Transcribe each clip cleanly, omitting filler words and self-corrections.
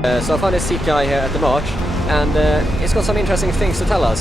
So I found a Sikh guy here at the march, and he's got some interesting things to tell us.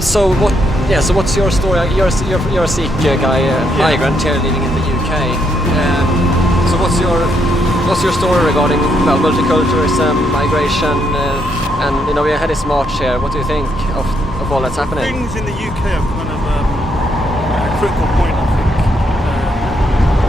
So what? Yeah. So what's your story? You're a Sikh guy, migrant here living in the UK. So what's your story regarding multiculturalism, migration, and we had this march here. What do you think of all that's happening? Things in the UK are kind of a critical point, I think.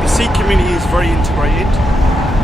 The Sikh community is very integrated,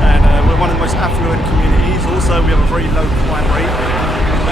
and we're one of the most affluent communities. Also, we have a very low crime rate,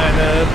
and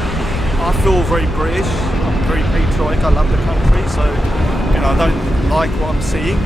I feel very British. I'm very patriotic. I love the country, so I don't like what I'm seeing.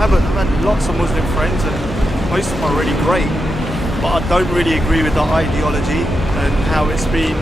I've had lots of Muslim friends, and most of them are really great, but I don't really agree with the ideology and how it's been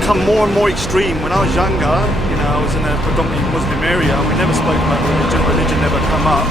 become more and more extreme. When I was younger, I was in a predominantly Muslim area. We never spoke about religion. Religion never come up.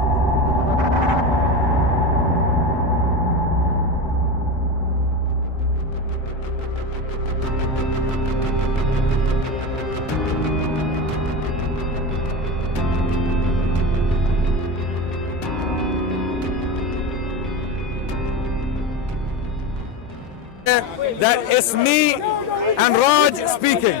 That it's me and Raj speaking.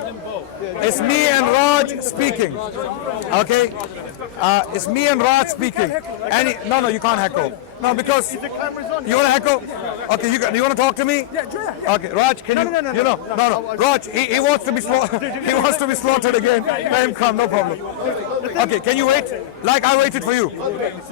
It's me and Raj speaking. Okay? It's me and Raj speaking. No, you can't heckle. No, because you want to heckle. Okay, you want to talk to me? Okay, Raj, can you? No. Raj, he wants to be he wants to be slaughtered again. Let him come, no problem. Okay, can you wait? Like I waited for you.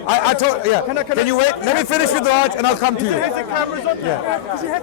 I told, yeah. Can you wait? Let me finish with Raj and I'll come to you.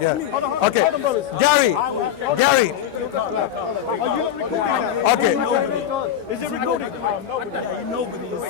Yeah. Okay, Gary. Okay. Is it recording? Nobody is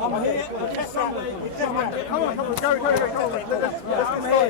I'm here. Come on, Gary, go.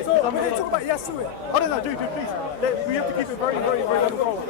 So, we're talking about Yasui. I don't know, dude, please. We have to keep it very, very, very controlled.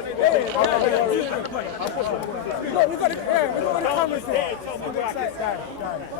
We've got the cameras here.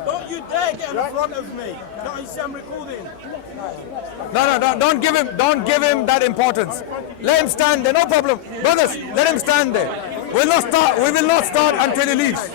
Don't you dare get in front of me. Don't you see I'm recording? No, don't give him that importance. Let him stand there, no problem. Brothers, let him stand there. We will not start until he leaves.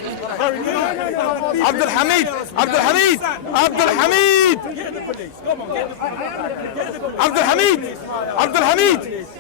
Abdul Hamid.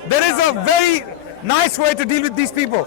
There is a very nice way to deal with these people.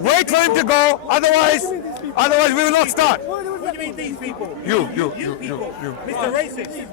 Wait for him to go, otherwise we will not start. What do you mean these people? You. Mr. Racist.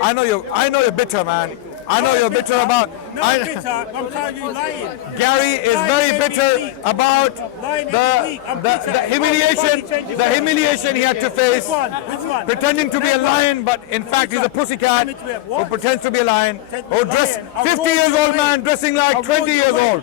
I know you're bitter, man. I know you're bitter about. Bitter. I'm telling you, lying. Gary is very bitter about the humiliation he had to face. Which one? Pretending to be a lion, but in fact he's a pussycat who pretends to be a lion. Who dress 50 years old man dressing like 20 years old.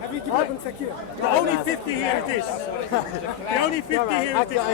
The only 50 here is this. The only 50 here is this.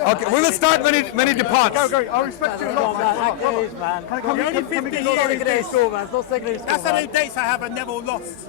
Okay, we will start when he departs. Go. I respect you a lot. The only 50 here is this. That's how many dates I have and never lost.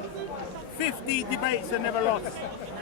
50 debates and never lost.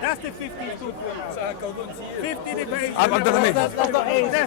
That's the 50 he's talking about. 50 debates. Abdul Hamid. That's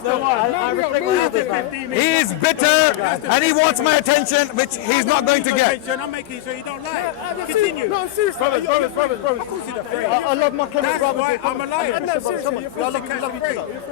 the one. I respect what happened. He is bitter and he wants my attention, which he's not going to get. I'm making sure you don't lie. Continue. No, seriously. Brothers. Of course you're afraid. I love my chemistry. That's why I'm a liar. No, seriously.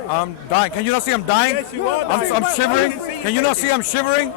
I'm dying. Can you not see I'm dying? Yes, you are I'm dying. shivering. Can you not see I'm shivering?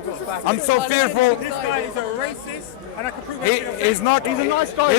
I'm so fearful. This guy is a racist, and I can prove He's not. He's a nice guy.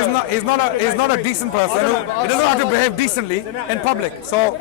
He's not a decent person. He doesn't know how to behave decently in public. So.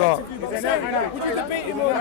Would you debate him or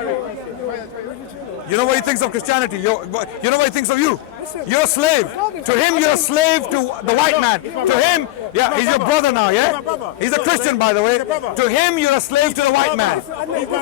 You know what he thinks of Christianity. You know what he thinks of you. You're a slave. To him, you're a slave to the white man. To him, yeah, he's your brother now, yeah? He's a Christian, by the way. To him, you're a slave to the white man.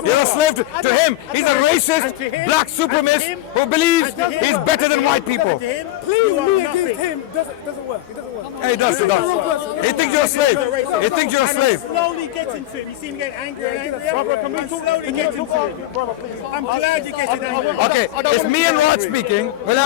You're a slave to him. He's a racist, black supremacist who believes he's better than white people. please me against him doesn't work. It doesn't work. Yeah, he does. He thinks you're a slave. He thinks you're a slave. I'm slowly getting to it. You see me get angry and angry. I'm slowly getting to it. I'm glad you're getting angry. Okay, it's me and Raj speaking. We'll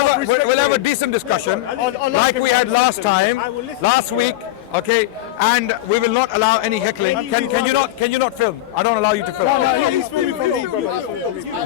have a decent discussion, like we had last week. Okay, and we will not allow any heckling. Can you not film? I don't allow you to film.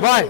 Why?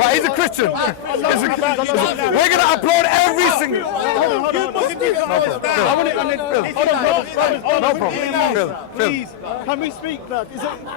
Why? He's a Christian. We're gonna upload every single. No problem. Please, can we speak?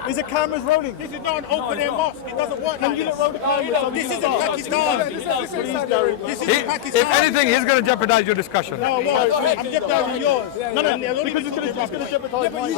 Is the cameras rolling? This is not an open air mosque. It doesn't work. Can you not roll the cameras? This is Pakistan. This is Pakistan. If anything, he's gonna jeopardize your discussion. No, I'm jeopardizing yours. No, because it's going to jeopardize mine.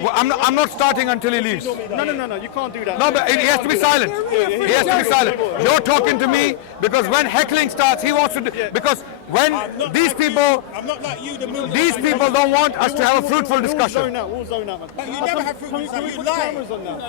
Well, I'm not starting until he leaves. No, you can't do that. No, but he has to be silent. He has to be silent. You're talking to me because when heckling starts, he wants to do, because when these people, I'm not like you, the movie. these people don't want us to have a fruitful We'll discussion. But zone out, man. you never have fruit discussion. You lie.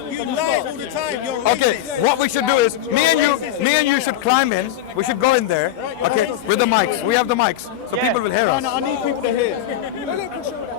You lie all the time. You're racist. Okay, what we should do is me and you should climb in. We should go in there. Okay, with the mics. We have the mics, so people will hear us. I need people to hear.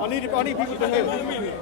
I need people to hear.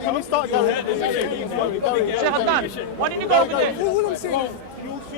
Can we start going? Sheikh Adnan, why didn't you go over there? All I'm saying is,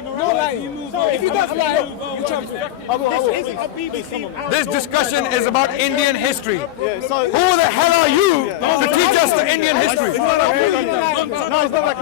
no lying. If he does lie, you jump. I will. This discussion is about Indian history. So, Who the hell are you to teach us the Indian history? no, it's not like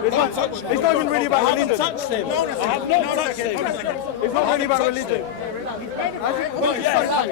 it's not even really about religion. It's not really about religion.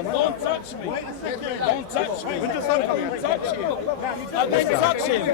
Don't touch me. Don't touch me. Don't touch him. I didn't touch him.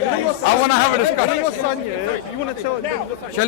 I want to have a discussion. Your son, yeah, you want to tell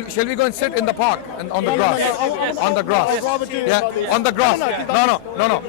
Shall we go and sit in the park and on the grass? On the grass. Yeah, on the grass. No.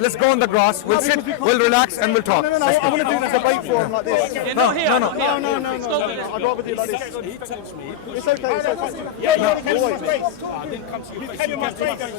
Let's go on the grass. We'll sit. We'll relax and we'll talk. No, I want to do the debate for him like this. No. I'd rather do it like this. He touched me. It's okay.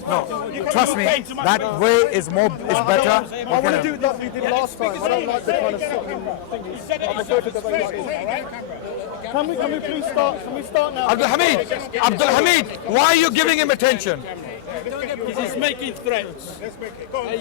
No, trust me. That way is better. I want to do it like we did last time. I don't like the kind of thing. I prefer to debate like this. Can we please start? Can we start now? Abdul Hamid, why are you giving him attention? He's making threats. Say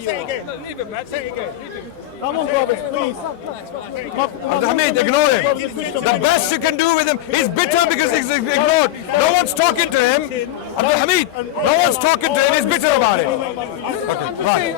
it again. Come on, brothers, please. Abdul Hamid, ignore him. The best you can do with him, he's bitter because he's ignored. No one's talking to him. Abdul Hamid, no one's talking to him, he's bitter about it. Okay, right.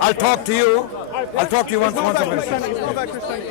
I'll talk to you. I'll talk to you once I'm finished. It's not about Christianity.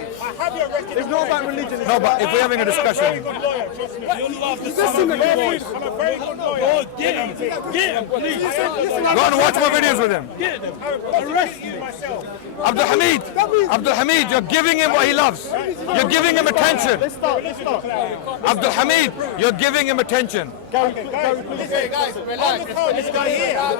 It's not about religion. No, but if we're having a discussion. You love the sound of your voice. I'm a very good lawyer. Oh, get him, please. Go and watch my videos with him. Get him. Arrest you myself. Abdul Hamid, you're giving him what he loves. You're giving him attention. Let's start. Abdul Hamid, you're giving him attention. Listen, guys, relax. This guy here.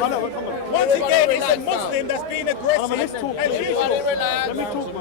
Once again, it's a Muslim that's being aggressive. As usual. Let me talk.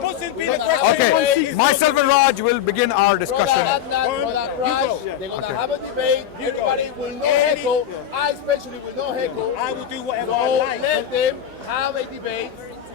Muslims being aggressive. Okay, myself and Raj will begin our discussion. They're going to have a debate. Everybody will know heckle. I especially will know heckle. I will do whatever So I like. let them have a debate.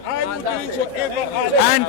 I will do whatever I like. And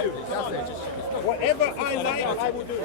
Whatever I like, I will do.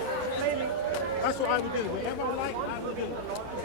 That's what I will do. Whatever I like, I will do.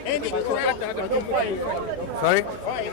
Any crap, I don't fight. sorry, Fight.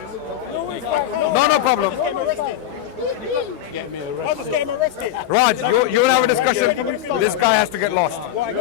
no problem. Get arrested. I'll just get him arrested. Raj, you will have a discussion. This guy has to get lost. Wait,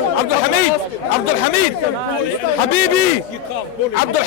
Abdul Hamid, Habibi, Abdul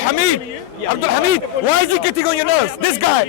Hamid, why is he getting on your nerves? This guy,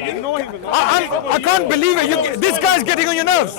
I can't believe it. This guy's getting on your nerves.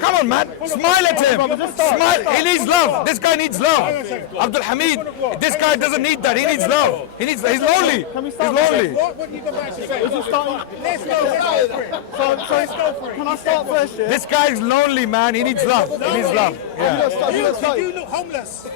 Come on, man, smile at him. Smile. He needs love. This guy needs love. Abdul Hamid, this guy doesn't need that. He needs love. He's lonely. He's lonely. What are you about to say? Let's go for it. Can I start first? Yeah? This guy's lonely, man. He needs love. He needs love. Yeah. You look homeless.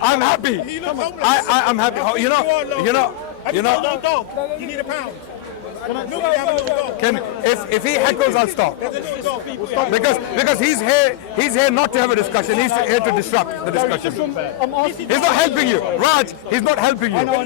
I'm happy. You look homeless. I'm happy. Have you got a little dog? You need a pound. Nobody have a little dog. If he heckles, I'll stop. There's a little dog. Because he's here not to have a discussion. He's here to disrupt the discussion. He's not helping you, Raj. He's not helping you. No.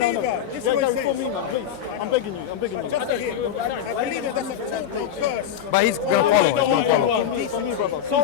This is what he says. Me, man, please. I'm begging you. Just to hear. I believe that's a talk first. But he's gonna follow.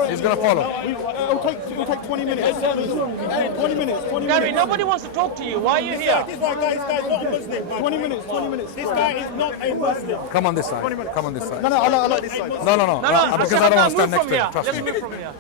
He's gonna follow. It'll take 20 minutes. 20 minutes. Gary, nobody wants to talk to you. Why are you here? This is why this guy's not a Muslim. 20 minutes. This guy is not a Muslim. Come on this side. Come on this side. No, I like this side. No. Because I don't want to stand next to him. Trust Let's me. move from here.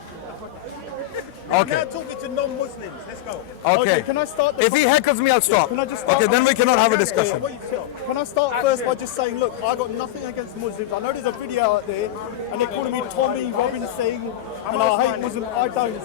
Now Okay. talking to non-Muslims. Let's go. Okay. Can I start? If he heckles me, I'll stop. Can I just start? Okay, then we cannot have a discussion. Can I start first by just saying, look, I got nothing against Muslims. I know there's a video out there, and they're calling me Tommy Robin Singh, and I hate Muslims. I don't.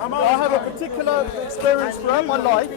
I have a particular experience throughout my life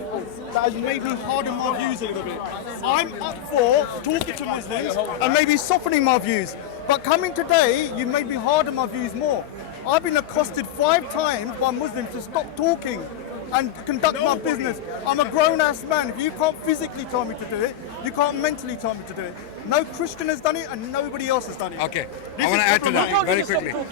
that has made me harden my views a little bit. I'm up for talking to Muslims and maybe softening my views. But coming today, you made me harden my views more. I've been accosted 5 times by Muslims to stop talking and conduct my business. I'm a grown-ass man. If you can't physically tell me to do it, you can't mentally tell me to do it. No Christian has done it and nobody else has done it. Okay. I want to add to that very quickly.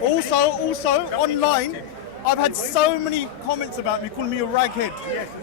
Also, online, I've had so many comments about me, calling me a raghead.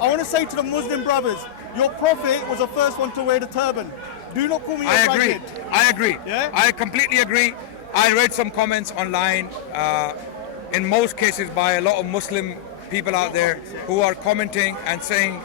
I want to say to the Muslim brothers, your prophet was the first one to wear the turban. Do not call me a raghead. I agree. Yeah? I completely agree. I read some comments online, in most cases by a lot of Muslim people out there who are commenting and saying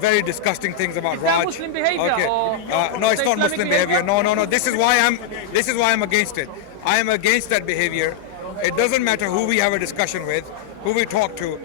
very disgusting things about Is that Raj. Muslim behavior or No, it's not Islamic Muslim behavior. No. This is why I'm against it. I am against that behavior. It doesn't matter who we have a discussion with, who we talk to.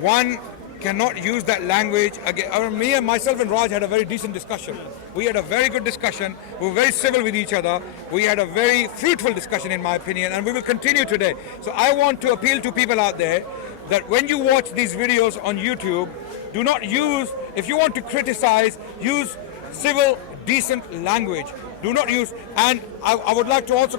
One cannot use that language again. Me and myself and Raj had a very decent discussion. We had a very good discussion. We were very civil with each other. We had a very fruitful discussion, in my opinion, and we will continue today. So I want to appeal to people out there that when you watch these videos on YouTube, do not use, if you want to criticize, use civil, decent language. Do not use, and I would like to also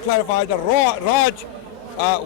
clarify that Raj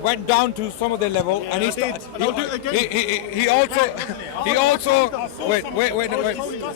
went down to some of their level, and he also wait,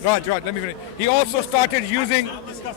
Raj, let me finish. He also started using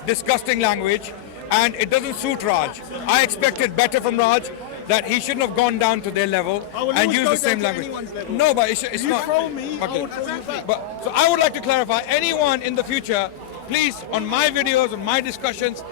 disgusting language, and it doesn't suit Raj. I expected better from Raj, that he shouldn't have gone down to their level and used the same language. No, but it's You not. troll me, I Okay. will troll you back. But so I would like to clarify, anyone in the future, please, on my videos, on my discussions,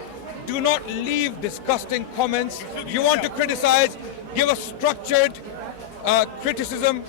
do not leave disgusting comments. You want to criticize, give a structured criticism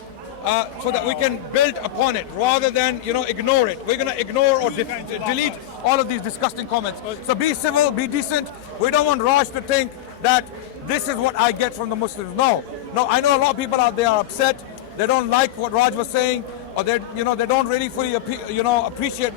so that we can build upon it rather than ignore it. We're going to ignore or delete all of these disgusting comments. So be civil, be decent. We don't want Raj to think that this is what I get from the Muslims. No, I know a lot of people out there are upset. They don't like what Raj was saying, or they don't really fully appreciate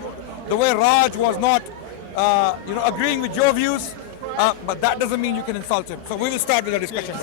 the way Raj was not agreeing with your views. But that doesn't mean you can insult him. So we will start with a discussion.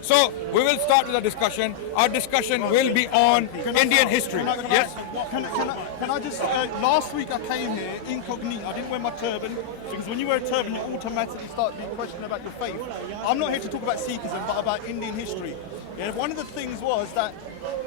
So we will start with a discussion. Our discussion will be on Indian history. Yes? Can I just, last week I came here incognito. I didn't wear my turban, because when you wear a turban, you automatically start being questioned about your faith. I'm not here to talk about Sikhism, but about Indian history. Yeah, one of the things was that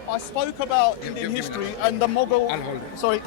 I spoke about Indian history and the Mughal. I'll hold it. Sorry.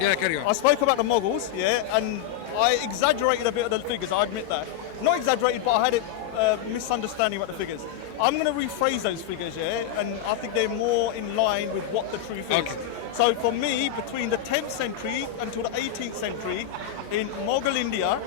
Yeah, carry on. I spoke about the Mughals, and I exaggerated a bit of the figures, I admit that. Not exaggerated, but I had a misunderstanding about the figures. I'm going to rephrase those figures, and I think they're more in line with what the truth is. Okay. So for me, between the 10th century until the 18th century, in Mughal India,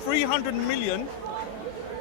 300 million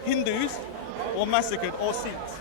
Hindus were massacred, or Sikhs.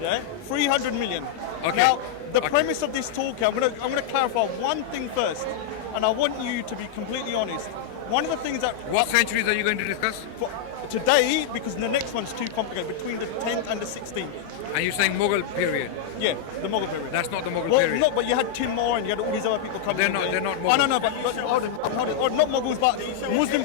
Yeah, 300 million. Okay. Now, the Okay. premise of this talk, I'm gonna clarify one thing first, and I want you to be completely honest. One of the things that What centuries are you going to discuss? for today, because the next one's too complicated, between the 10th and the 16th. And you're saying Mughal period. Yeah, the Mughal period. That's not the Mughal Well, period. no, but you had Timur and you had all these other people coming. They're in not- there. they're not Oh, no, Mughals. no, but hold on. Oh, not Mughals, but Muslim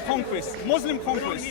conquest. Muslim conquest.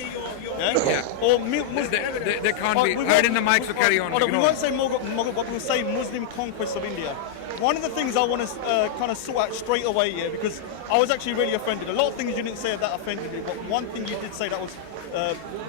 Yeah. Yeah. Or They can't be heard in the mic, so carry on. We Ignore won't it. say Mughal, but we'll say Muslim conquest of India. One of the things I want to kind of sort out straight away here, because I was actually really offended. A lot of things you didn't say that offended me, but one thing you did say that was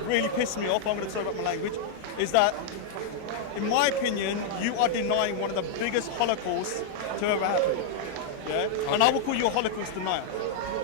really pissed me off, I'm going to sorry about my language, is that, in my opinion, you are denying one of the biggest holocausts to ever happen. Yeah? And I will call you a Holocaust denier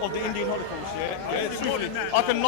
of the Indian Holocaust. Yeah, truthfully. I can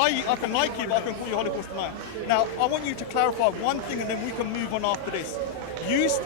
like you, but I can call you a Holocaust denier. Now, I want you to clarify one thing, and then we can move on after this.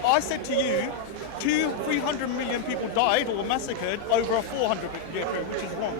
I said to you, 300 million people died or were massacred over a 400-year period, which is wrong.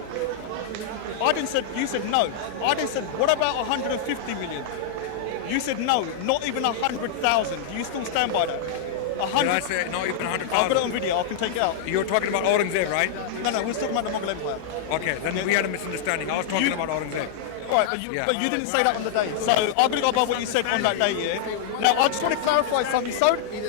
You said no. I then said, what about 150 million? You said no, not even 100,000. Do you still stand by that? Did I say not even I've got it 100,000? on video, I can take it out. You're talking about Aurangzeb, right? No, we're talking about the Mughal Empire. Okay, then we had a misunderstanding. I was talking about Aurangzeb. All right, Yeah. but you didn't say that on the day. So I'm going to go by what you said on that day, yeah? Now, I just want to clarify something.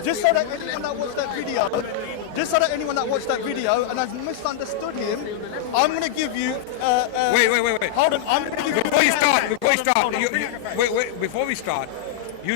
Just so that anyone that watched that video, and has misunderstood him, I'm going to give you... Wait. Hold on, I'm going to give you... Before you start, Hold on. wait, before we start, you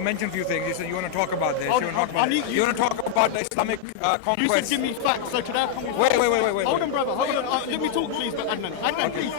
mentioned a few things. You said you want to talk about this. Hold You on, want to talk about the Islamic You said conquest. give me facts, so today I'll come with Wait. facts. Hold on, brother, hold on. Let me talk, please, Adnan. Adnan, please.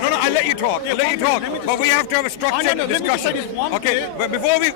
No, I let you talk. Yeah, Let you talk. let me just- But we have to have a structured let me just say discussion. this one Okay, bit. but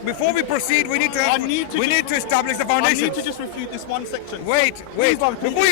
before we proceed, we need to establish the I foundation. need to just refute this one section. Wait. Please, brother, please. Before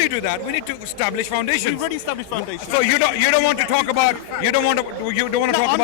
you do that, we need to establish foundations. We've already established foundation. So you don't want to talk about I'm trying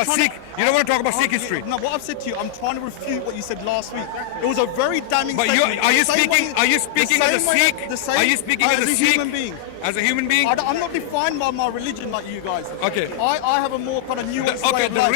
Sikh. You don't want to talk about Sikh history. No, what I've said to you, I'm trying to refute what you said last week. It was a very damning But statement. are you The same speaking? way- Are you the speaking as a same way- Sikh? the same- Are you speaking as a Sikh? human being? As a human being? I'm not defined by my religion like you guys. Okay. I have a more kind of nuanced way Okay, of life.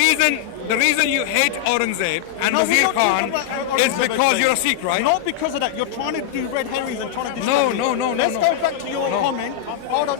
the reason you hate Aurangzeb and No, we're Wazir not Khan talking about is Aurangzeb, because okay. you're a Sikh, right? Not because of that. You're trying to do red herrings and trying to distract me. No. Let's go back to your comment. Hold on.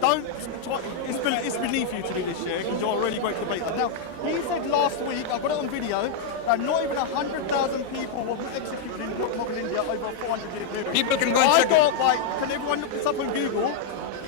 Don't try. It's beneath you to do this, yeah, because you're a really great debater. Now, he said last week, I've got it on video, that not even 100,000 people were executed in Mughal India over a 400-year period. People can go and check it. Can everyone look this up on Google?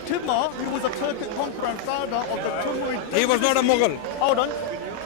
Timur, who was a Turkic conqueror and founder of the Timurid... He was not a Mughal. Hold on.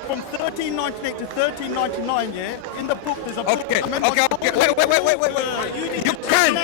From 1398 to 1399, yeah, in the book there's a book... Okay. a memoir- Wait. You can.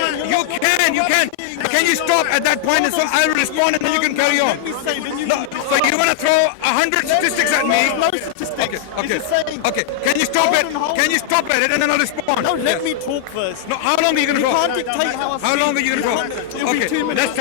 Can you stop at that point and so I will respond and then you can carry on? Let me say, then you... No, so you want to throw 100 statistics at me? No statistics. It's just saying... Okay. Can you stop it? Hold on. Can you stop at it and then I'll respond? No, let Yes. me talk first. No, how long are you going to You talk? can't dictate how I How long are you going to talk? It'll be 2 minutes. Let's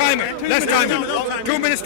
time it. 2 minutes.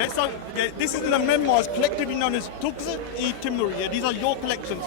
Yeah, so this is in the memoirs collectively known as Tughz-e-Timuri. Yeah, these are your collections.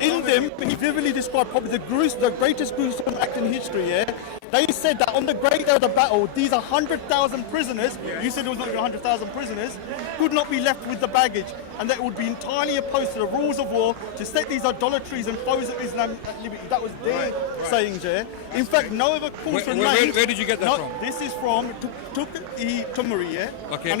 In them, he vividly described probably the greatest gruesome act in history. Yeah, they said that on the great day of the battle, these 100,000 prisoners, you said there was not even 100,000 prisoners, could not be left with the baggage, and that it would be entirely opposed to the rules of war to set these idolatries and foes of Islam at liberty. That was their sayings, yeah. In fact, no other course remained. Where did you get that from? This is from Tughz-e-Timuri, yeah. Okay. And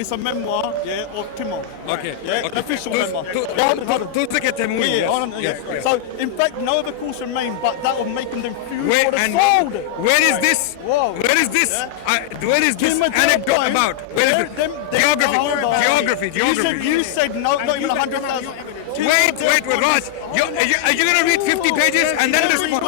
it's a memoir, yeah, of Timur. Okay. Yeah, Okay. official memoir. Tughz-e-Timuri. Yes. So, in fact, no other course remained but that of making them food for the sword. Where is this? Whoa. Where is this? Where is this Timur, anecdote about? Where is it? Geography. You said no, not even 100,000. Wait, Raj. Are you going to read 50 pages and then respond?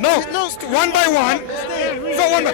No, one by one. So one by.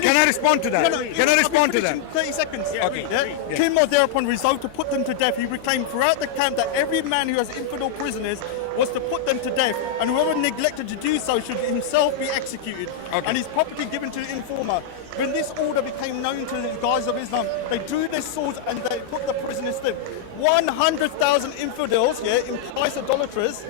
Can I respond to that? Can I respond to that? 30 seconds. Okay. Yeah? Timur thereupon resolved to put them to death. He proclaimed throughout the camp that every man who has infidel prisoners was to put them to death, and whoever neglected to do so should himself be executed, and his property given to the informer. When this order became known to the guys of Islam, they drew their swords and they put the prisoners to death. 100,000 infidels, impious idolaters,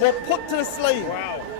were put to the slave.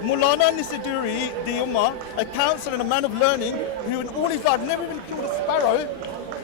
Mulana Nisiduri, the Ummah, a counselor and a man of learning, who in all his life never even killed a sparrow,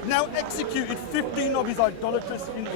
now executed 15 of his idolatrous Hindus.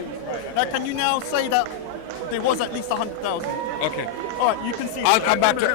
Now, can you now say that there was at least 100,000. Okay. All right, you can see. I'll come back to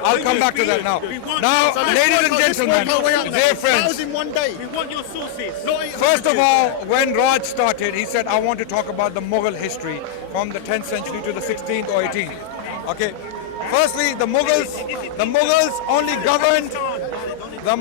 that now. Now, ladies and gentlemen, dear That was friends, in one day. We want your sources. first of all, when Raj started, he said, I want to talk about the Mughal history from the 10th century to the 16th or 18th. Okay. Firstly, the Mughals only governed, the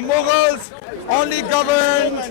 Mughals only governed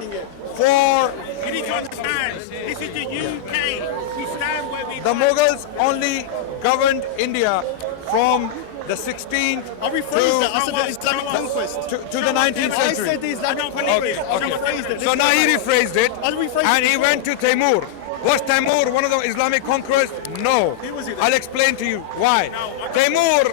for, You need to understand, this is the UK. We stand where we the Mughals only governed India from the 16th I rephrased that. I said the Islamic conquest. to the 19th I century. said the Islamic Okay, conquest. I okay. rephrased it. So now he rephrased it, I'll rephrase and it. he went to Timur. Was Timur one of the Islamic conquerors? No. I'll explain to you why. Timur,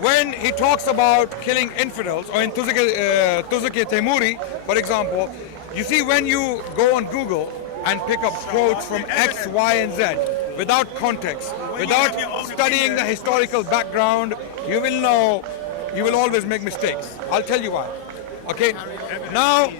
when he talks about killing infidels, or in Tuzuk-e Timuri, for example, you see when you go on Google and pick up quotes from X, Y, and Z without context, without studying the historical background, you will always make mistakes. I'll tell you why. Okay? Now,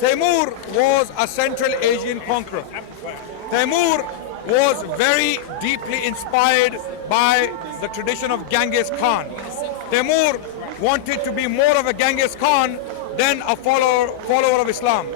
Timur was a Central Asian conqueror. Timur was very deeply inspired by the tradition of Genghis Khan. Timur wanted to be more of a Genghis Khan than a follower of Islam.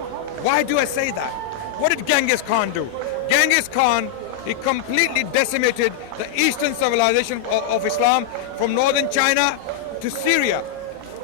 Why do I say that? What did Genghis Khan do? Genghis Khan, he completely decimated the eastern civilization of Islam from northern China to Syria.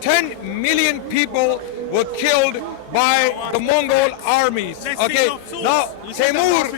10 million people were killed by the Mongol armies. Okay, now Timur, Where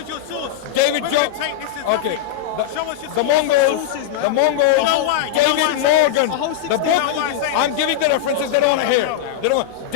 is your source? David We're Job. gonna take this as Okay, nothing. Show us your the sources. Mongols, You know why? You know David why I say Morgan, this? the You know why I book. say I'm this? giving the references they don't want to hear. They don't want.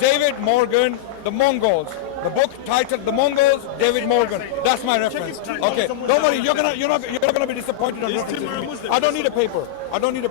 David Morgan, the Mongols. The book titled "The Mongols," David Morgan. That's my reference. Okay, don't worry. You're not gonna be disappointed on references. I don't need a paper. I don't. You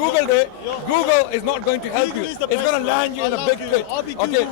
Googled it. Google is not going to help you. It's going to land you in a big pit. Okay,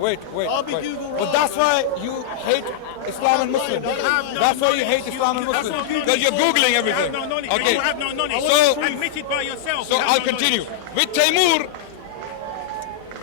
wait. But that's why you hate Islam and Muslims. That's why you hate Islam and Muslims, because you're Googling everything. Okay. You have no knowledge. So- admitted by yourself. So I'll continue. With Timur,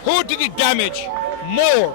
who did he damage more?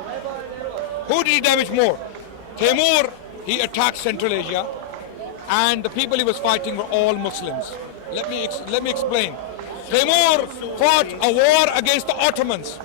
Timur, he attacked Central Asia, and the people he was fighting were all Muslims. Let me explain. Timur fought a war against the Ottomans,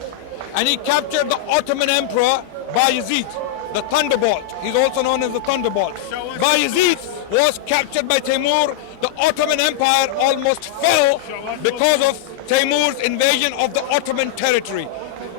and he captured the Ottoman Emperor Bayezid, the Thunderbolt. He's also known as the Thunderbolt. Bayezid was captured by Timur. The Ottoman Empire almost fell because of Timur's invasion of the Ottoman territory.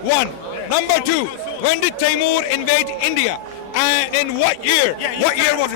One. Number two, when did Timur invade India? And in what year? What year was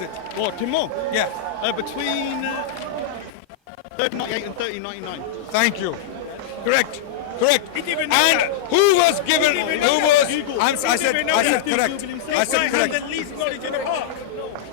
it? What, Timur? Yeah. Between 1398 and 1399. Thank you. Correct. He didn't even know And that. who was given? He didn't Who know was? that. I said correct. I This said guy has correct. the least knowledge in the park.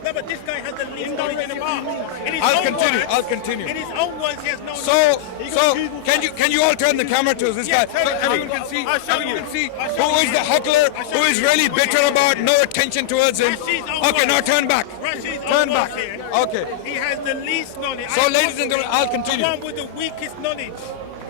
No, but this guy has the least knowledge in the park. In his I'll own continue, words- I'll continue. In his own words, he has no So knowledge. can you all turn the camera to this guy? Yeah, So turn it. everyone can see. I'll show Everyone you. can see I'll show who is you. the heckler, I'll show who is you. really bitter about no attention towards him. Rashid's own Okay, now words. turn back. Rashid's own Turn words back. here. Okay. He has the least knowledge. So, ladies and gentlemen, I'll continue. The one with the weakest knowledge.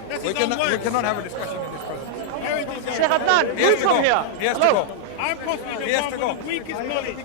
That's We his own cannot words. have a discussion in this presence. Sheikh Adnan, He has who's to from go. here? He has to go. I'm possibly the He has one to with go. the weakest knowledge.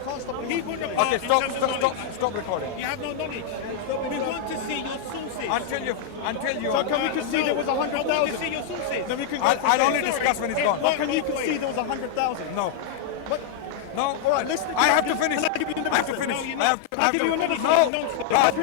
He wouldn't have Okay, passed in terms of knowledge. stop recording. You have no knowledge. We want to see your sources. Until you. So can we concede there was I want to 100,000? see your sources. Then we can go I'll from only there. discuss when he's It gone. won't Can you both concede ways. there was 100,000? No. But No. all right, listen. I have to finish. Can I give you another I have to reference? finish. No, I have to. give you another No, reference. Raj,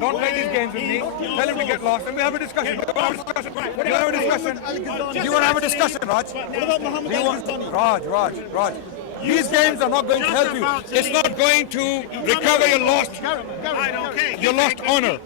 don't play these games with me. Tell him to get lost, and we have a discussion. You want to have a discussion? You want to have a discussion? You want to have a discussion, Raj? What about Muhammad Do you want, al-Ghazali? Raj. These games are not going to help you. It's not going to recover your lost honor.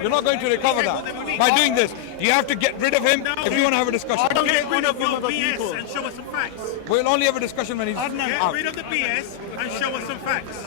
You're not going to recover that by doing this. You have to get rid of him if you want to have a discussion. Get rid of your BS and show us some facts. We'll only have a discussion when he's Get out. rid of the BS and show us some facts.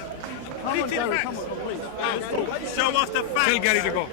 Come on, Gary, come on, please. Show us the facts. Tell Gary to go.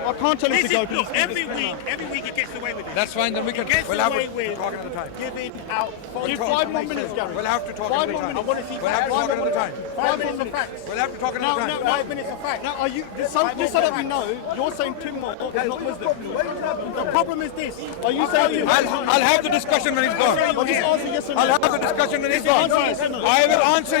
I can't tell him to go. Look, every week he gets away with it. That's fine, then we can. Gets We'll have away to with talk another time. giving out. Give 5 more minutes, Gary. We'll have to talk 5 another more time. minutes. I want to see We'll have to talk another time. 5 minutes of facts. We'll have to talk another time. 5 minutes of facts. Now, are you just so that we know? You're saying Timor is not Muslim. The problem is this: are you saying Timor? I'll have the discussion when he's gone. I'll just answer yes or no. I'll have the discussion when he's gone. Answer yes or no. I will answer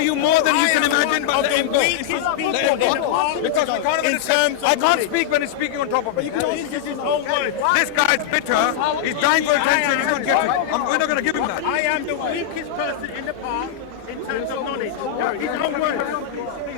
you more than you can imagine, but let him go. Weakest people Let him in the go. park. Because we can't even discuss. I can't speak when he's speaking on top of me. This is his own words. This guy's bitter. He's dying for attention. He's not getting it. We're not going to give him that. I am the weakest person in the park in terms of knowledge. His own words.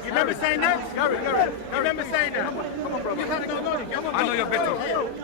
You remember saying that? You remember saying that? You have no knowledge. I know you're bitter.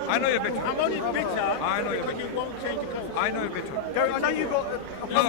I know you're bitter. I'm only bitter. I know you're because bitter. you won't change the code. I know you're bitter. Gary, I know you got. No,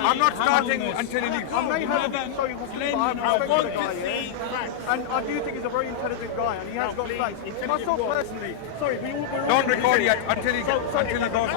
I'm not starting until he leaves. I may have a sorry, I want to see facts. and I do think he's a very intelligent guy, and he has got facts. Myself personally, sorry, we're all Don't record yet until he goes. I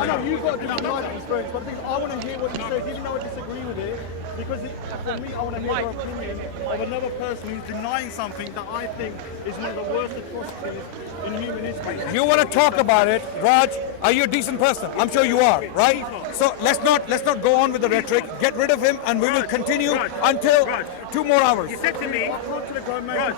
know you've got a different life experience, but the thing is, I want to hear what he says, even though I disagree with it, because for me, I want to hear the opinion of another person who's denying something that I think is one of the worst atrocities in human history. You want to talk about it, Raj? Are you a decent person? I'm sure you are, right? So let's not go on with the rhetoric. Get rid of him, and we will continue until 2 more hours. You said to me, I can't tell a grown man to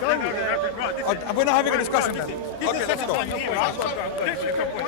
go. We're not having a discussion then. Okay, let's go. One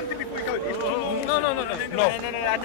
thing before you go. No.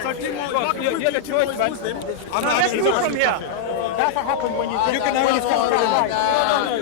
So Timor, you're the choice, Muslim. I'm not having a discussion. From here. That's what happened when you can have a discussion.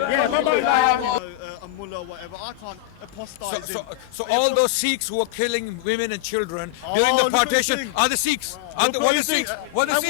a mullah or whatever. I can't apostatize him. So all those Sikhs who were killing women and children during the look at the partition thing. are the Sikhs. What are the Sikhs? What are the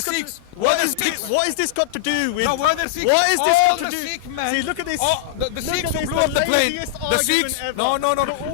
Sikhs? What are the Sikhs? What is this got to do with? No, what are the Sikhs? What is this All got to the do? Sikh men. See, look at this. The Look Sikhs at who this, blew up the plane. laziest The argument Sikhs. ever. No. All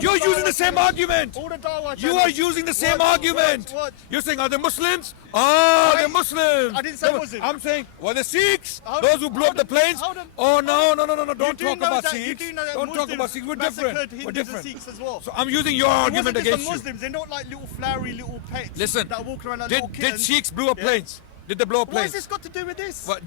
You're the using the Dawah same argument. All the Dawah You are using the same argument. What? You're saying, are they Muslims? Oh, they're Muslims. I didn't say Muslims. I'm saying, well, the Sikhs, Hold those on, who blew up the planes. hold on. Oh, no. Don't do talk know about that- you Sikhs. do know that Don't talk Muslims about Sikhs. We're massacred different. Hindus We're and different. Sikhs as well. So I'm using your It argument wasn't just against the you. Muslims. They're not like little flowery little pets. Listen, that walk around like did little kittens. Sikhs blew up Yeah. planes? Did they blow up What has planes? this got to do with this? What,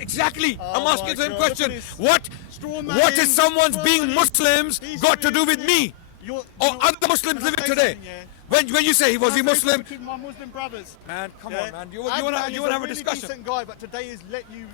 exactly. I'm Oh asking my the same God, question. look at this. What Straw is someone's being manning, Muslims these got to do with idiots, me? You're- Or you're- other Muslims Can I living say today? something, yeah? When you say, was he Can I say Muslim? something to my Muslim brothers. Man, come Yeah? on, man. You Adnan want to is have a really discussion? decent guy, but today is let you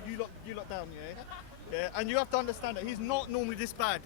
lot down, yeah. And you have to understand that he's not normally this bad.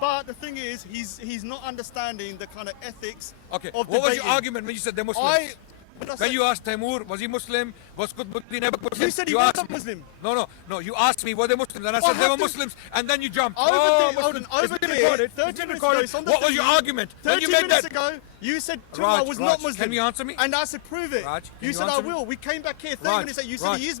But the thing is, he's not understanding the kind of ethics. Okay, of what was your debating. argument when you said they're Muslims? When I When said- you asked Taimur, was he Muslim? Was Qutbuddin ever Muslim? You said he was asked a Muslim. No. You asked me, were they Muslims? And I Well, said they how were do- Muslims. And then you jumped. Over Oh, there, hold Muslims. on, It's over been there, recorded. 30 It's been minutes recorded. ago, it's on the What was your TV. argument? When 30 you made minutes that. ago, you said Raj, Timur was not Raj, Muslim. can you answer me? And I said, prove it. Raj, can you you said, I answer me? will. We came back here 30 Raj, minutes ago. You said Raj, he is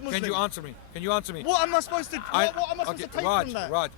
Muslim. Can you answer me? Can you answer me? What am I supposed to, what am I supposed to take Raj, from that? Raj,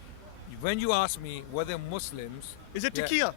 when you ask me whether Muslims... Is it Yeah, taqiyya?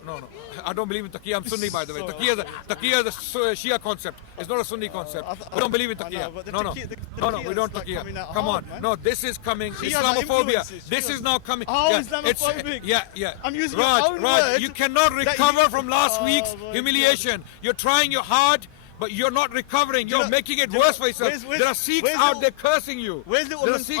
no. I don't believe in taqiyya. I'm Sunni, by the way. So- Taqiyya is a Shia concept. It's not a Sunni concept. We don't believe in I know, taqiyya. but the No, taqiyya- the we taqiyya don't is like taqiyya. coming out Come hard, on. man. No, this is coming. Shias are Islamophobia. influences. This is now coming. Oh, Yeah, it's- Islamophobic. Yeah. I'm using Raj, your own Raj, word you cannot that recover you- from last week's Oh, my humiliation. You're trying your hard, but you're not recovering. You're know- making it do you worse know- for yourself. where's- There are Sikhs where's out little- there cursing you. Where's little There are Mus- Sikhs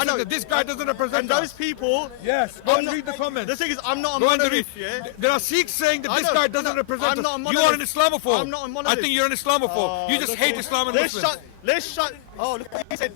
I know. out there. This guy doesn't represent And those us. people... Yes, go I'm and not- read the comments. The thing is, I'm not a Go and monolith, read. yeah? There are Sikhs saying that I this know, guy I doesn't know. represent I'm not a us. You are an monolith. Islamophobe. I'm not a I monolith. think you're an Islamophobe. You just look, hate Islam and Muslims. Let's shut... Oh, look what he said.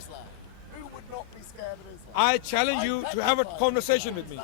Who would not be scared of Islam? I challenge you to have a conversation with me.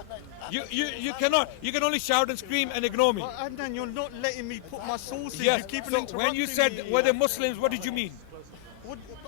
You cannot. You can only shout and scream and ignore me. Adnan, you're not letting me put my sources. Yes. You keep So when you said interrupting me. were they Muslims, what did you mean?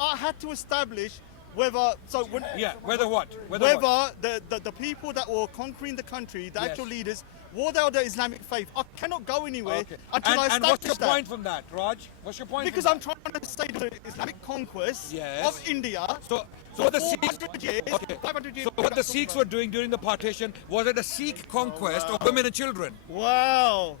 I had to establish whether... So when, Yeah. Whether what? whether what? the people that were conquering the country, the Yes. actual leaders, were they the Islamic faith. I cannot go anywhere Okay. until I And establish what's your that. point from that, Raj? What's your point? Because from I'm trying to say the Islamic conquest Yes. of India. So for the Sikhs. 400 years, Okay. 500 years. So what the Sikhs were doing during the partition was it a Sikh conquest of women and children? Wow.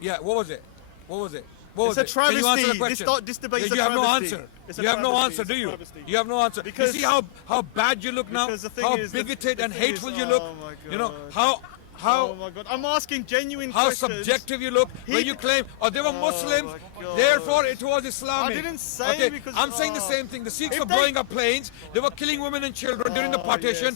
Yeah. What was it? What was it? What was It's a it? Can you answer the travesty. question? This debate is you a have no travesty. answer. It's a You have no travesty. answer, It's do a you? travesty. You have no answer. Because- you see how bad you look now? Because the thing How is, bigoted the and thing is- hateful you look? oh my You know God. how Oh my God! I'm asking genuine how questions. subjective you look when you claim, oh, they were Muslims, my God. therefore it was Islamic. I didn't say okay? because- I'm saying the same thing. The Sikhs If were they- blowing up planes. They were killing women and children during the partition.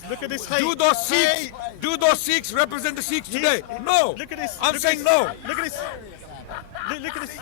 yes. Look at this Do hate. those Sikhs? Hate. Do those Sikhs represent the Sikhs today? No. Look at this. I'm look saying at no. this. Look at this. Look at this.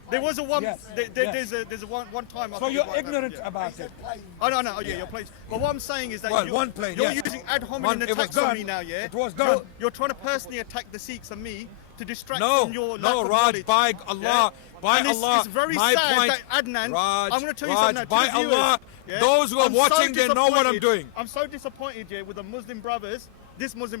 There was a one. Yes, There's a one time. I So think you're it might have ignorant happened, about it. yeah. Oh no, oh yeah, your planes. But what I'm saying is that Well, you're, one plane, you're yes. using ad One- hominem it was attacks on done. me now, yeah. It was done. You're trying to personally attack the Sikhs and me to distract No, from your lack no, of Raj, knowledge. by Allah, by And Allah, it's very my sad point, that Adnan. Raj, I'm going to tell you Raj, something now, by to the viewers, Allah, yeah? those who are I'm so watching, they know what I'm disappointed. doing. I'm so disappointed, yeah, with the Muslim brothers, this Muslim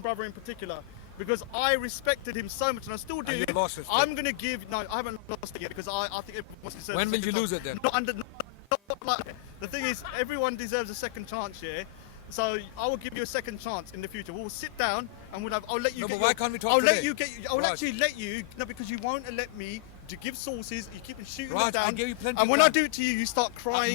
brother in particular, because I respected him so much, and I still do. And you lost respect. I'm going to give. No, I haven't lost it yet because I think everyone deserves. When a will second you chance. lose it then? Not under. Not like, the thing is, everyone deserves a second chance, yeah. So I will give you a second chance in the future. We'll sit down and we'll have. I'll let you. No, get but why your- can't we talk I'll today? let you get. I'll Raj. actually let you. No, because you won't let me to give sources. You keep shooting Raj, them I down. gave you plenty and of when I time. do it to you, you start crying.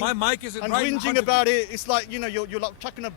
My mic is and right in whinging front of about you. it. It's like you're like chucking the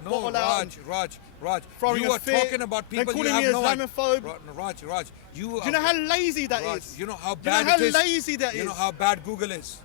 No, bottle out. Raj, throwing you a are fit, talking about then people you calling have me no idea. Islamophobe. Raj, Do you know how lazy that Raj, is? you know how Do you know bad how it is. lazy that You know is? how bad Google is.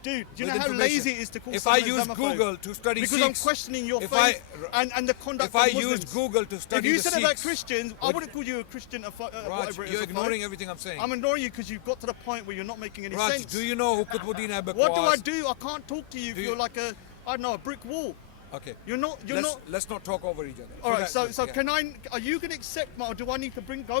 Dude, do you with know how information. lazy it is to call If I someone use Islamophobe? Google to study because Sikhs, I'm questioning your if faith and the conduct if I of Muslims. used Google to study if you the said about Sikhs, Christians, I wouldn't call you a Christian. Raj, whatever it is, you're a ignoring phone. everything I'm saying. I'm ignoring you because you've got to the point where you're not making any Raj, sense. do you know who Qutbuddin Aibak What do I was? do? I can't talk to you if Do you- you're like a, I don't know, a brick wall. Okay. You're not. Let's not talk over each other. All right. So yeah. can I? Are you going to accept my? Or do I need to go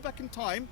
back in time,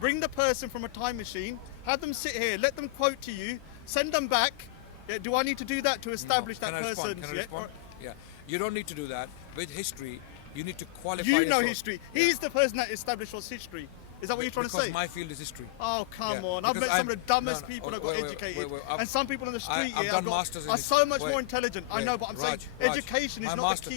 bring the person from a time machine, have them sit here, let them quote to you, send them back? Yeah, do I need to do that to establish Can that I respond? person? Can I respond? Yeah. You don't need to do that. With history, you need to qualify. You know yourself. history. Yeah. He's the person that established what's history. Is that what you're trying because to say? my field is history. Oh, come Yeah, on. I've because met some of I'm- the dumbest no, no, people oh, that got wait, educated. wait, and some people on the street I've here done masters in are history. so much Wait, more intelligent. I wait, know, but I'm saying Raj, education is my not master- the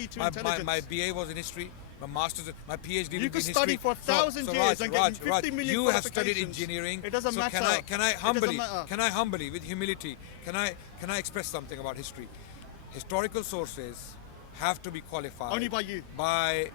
key to my, intelligence. My BA was in history. My master's, my PhD You was could in history. study for 1,000 years Raj, and get Raj, 50 million you have studied qualifications. engineering. It doesn't so matter. Can I It doesn't matter. humbly, with humility, can I express something about history? Historical sources have to be qualified Only by you. by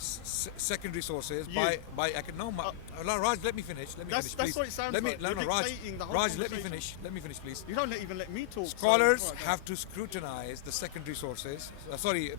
secondary sources. You. Raj, let me finish. That's please. what it sounds let me, like. No, You're Raj, dictating the whole Raj, let me conversation. finish. Let me finish, please. You don't even let me talk. Scholars so, right, have to scrutinize the secondary sources,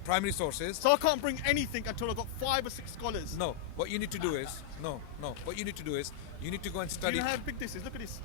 primary sources. So I can't bring anything until I've got 5 or 6 scholars. No, what you need to do is, what you need to do is, you need to go and Do study. you know how big this is? Look at this.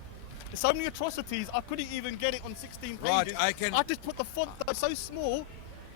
There's so many atrocities, I couldn't even get it on 16 pages. Raj, I just put the font that was so small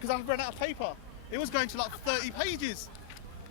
because I ran out of paper. It was going to like 30 pages.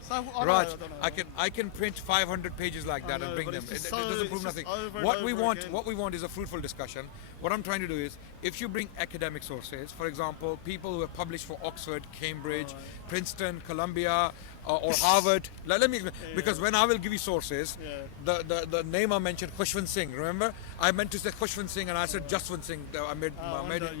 So Raj, don't know. I can print 500 pages like that I know, and bring but them. it's It just so- doesn't it's prove just nothing. over and What over we want, again. what we want is a fruitful discussion. What I'm trying to do is, if you bring academic sources, for example, people who have published for Oxford, Cambridge, Princeton, Columbia, or Harvard. Let me, because when I will give you sources, the name I mentioned, Khushwant Singh. Remember, I meant to say Khushwant Singh and I said Jaswant Singh. I made you an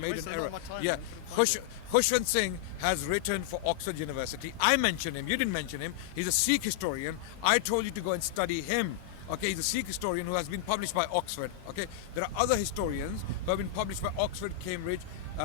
wasted a lot error. of my time, Yeah, man. Couldn't find Khushwant Singh has written for Oxford University. I mentioned him. You didn't mention him. He's a Sikh historian. I told you to go and study him. Okay, he's a Sikh historian who has been published by Oxford. Okay, there are other historians who have been published by Oxford, Cambridge,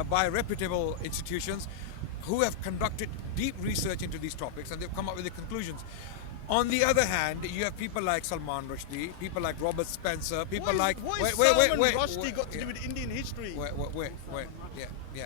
by reputable institutions, who have conducted deep research into these topics and they've come up with the conclusions. On the other hand, you have people like Salman Rushdie, people like Robert Spencer, people like What is Salman Rushdie got to do with Indian history? Wait. Yeah.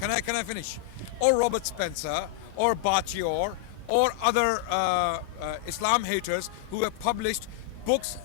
Can I finish? Or Robert Spencer, or Bachior, or other Islam haters who have published books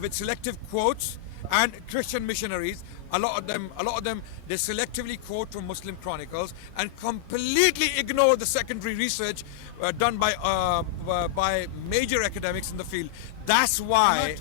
with selective quotes, and Christian missionaries. A lot of them, they selectively quote from Muslim chronicles and completely ignore the secondary research done by major academics in the field. That's why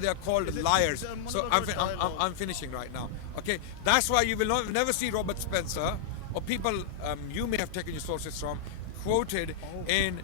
they are called liars. So I'm finishing right now. Okay, that's why you will never see Robert Spencer or people you may have taken your sources from quoted in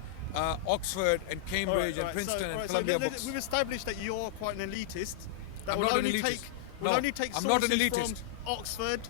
Oxford and Cambridge and Princeton and Columbia books. We've established that you're quite an elitist. That I'm will not an only elitist. take No, will only take I'm not an sources elitist. from Oxford,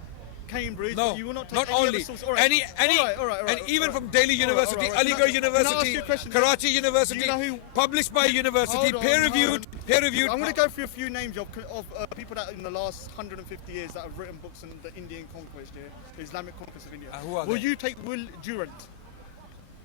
Cambridge. No, but you will not take not any only. other source. All right. All right. And even from Delhi University, Aligarh University, Karachi University, Do you know who- published by university, Hold on, peer-reviewed. I'm going to go through a few names of people that in the last 150 years that have written books on the Indian conquest, the Islamic conquest of India. Who are Will they? you take Will Durant?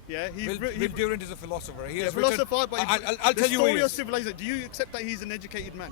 Yeah, Will Durant is a philosopher. He has philosopher, written, but I'll the tell you who story he of is. civilization. Do you accept that he's an educated man?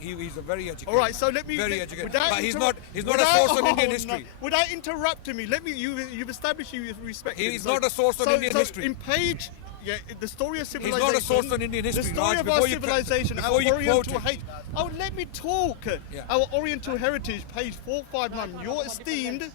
He's a very educated. All right, so let me. Very educated. without But he's interrupt- not a source on Indian no, history. without interrupting me, let me. You've established you respect. him. He's not a source on Indian history. In page, yeah, the story of He's civilization. not a source on Indian history. The story Raj, of our before you civilization, before our you Oriental quote hate. Oh, let me talk. Yeah. Our Oriental heritage, page 459. Your esteemed,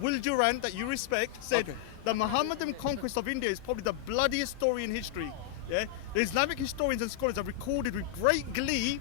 Will Durant, that you respect, said Okay. the Muhammadan conquest of India is probably the bloodiest story in history. Yeah, the Islamic historians and scholars have recorded with great glee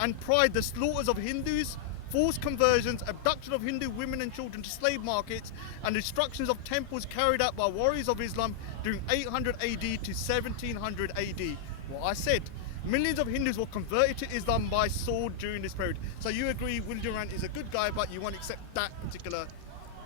and pride the slaughters of Hindus, forced conversions, abduction of Hindu women and children to slave markets, and destructions of temples carried out by warriors of Islam during 800 AD to 1700 AD. What I said, millions of Hindus were converted to Islam by sword during this period. So you agree Will Durant is a good guy, but you won't accept that particular...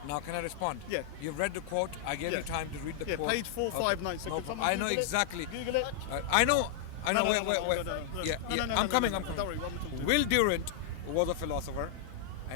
Now, can I respond? Yeah. You've read the quote. I gave Yeah. you time to read the Yeah, quote. page 459. Okay. So No could problem. someone I know Google it? exactly. Google it. I know. No, no, Wait. no. Yeah, No, yeah. no, I'm coming. Don't worry, I'm talking to Will Durant was a philosopher.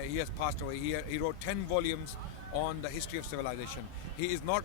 He has passed away. He wrote 10 volumes on the history of civilization. He is not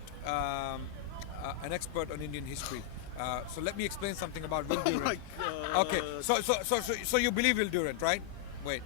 an expert on Indian history. So let me explain something about Will Durant. my God. Okay. So you believe Will Durant, right? Wait.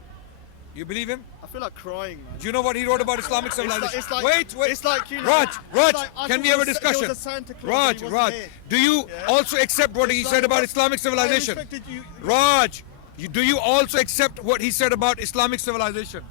You believe him? I feel like crying, man. Do you know what he wrote about Islamic civilization? it's like- wait. it's like, you know, Raj, it's like, I can thought we have a there was discussion? a Santa Claus, but he Raj, wasn't here. do you Yeah. also accept what he It's said like- about Islamic civilization? I respected you. Raj, do you also accept what he said about Islamic civilization?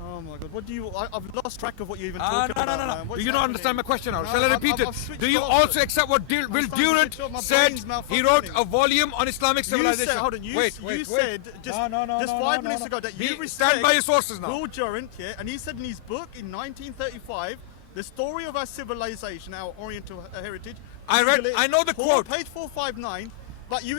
Oh my God, what do you... I've lost track of what you're even No. talking about, man. Do What's you not understand my happening? question now? No, Shall I I've- repeat I've it? switched Do you off. also accept what Will starting to Durant switch off. My said? brain's He wrote malfunctioning. a volume on Islamic civilization. You said, hold on, you said just 5 minutes ago that you respect Stand by your sources now. Will Durant, and he said in his book in 1935, the story of our civilization, our Oriental heritage. I read- Google it, I know the quote. Page 459. But you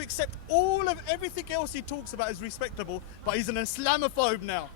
accept all of everything else he talks about as respectable, but he's an Islamophobe now.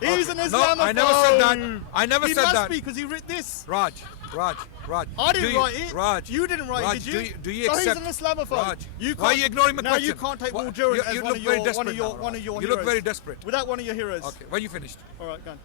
He's an No, Islamophobe. I never said that. I never he said must that. be because he wrote this. Raj. I didn't write it. Raj, You didn't write Raj, it, did you? Do you So accept? he's an Islamophobe. Raj, You why are you can't- ignoring my now question? you can't take Why- Will Durant you as look one of very your desperate now, one of your You heroes. look very desperate. Without one of your heroes. Okay, when you finished, All right, go on.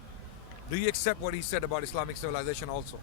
do you accept what he said about Islamic civilization also?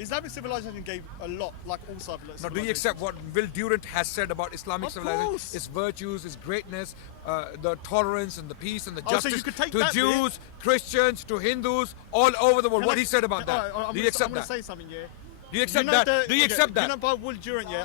Islamic civilization gave a lot, like all civilizations. Now, do you accept what Will Durant has said about Islamic Of civilization? course. Its virtues, its greatness, the tolerance and the peace and the Oh, so justice you could take to that Jews, Christians, to Hindus, all over the world. What he said about that? All right, Do you accept I'm that? going to say something, yeah. Do you accept that? Do you accept You know that? about Will Durant, yeah.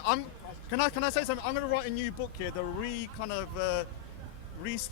Can I say something? I'm going to write a new book here, the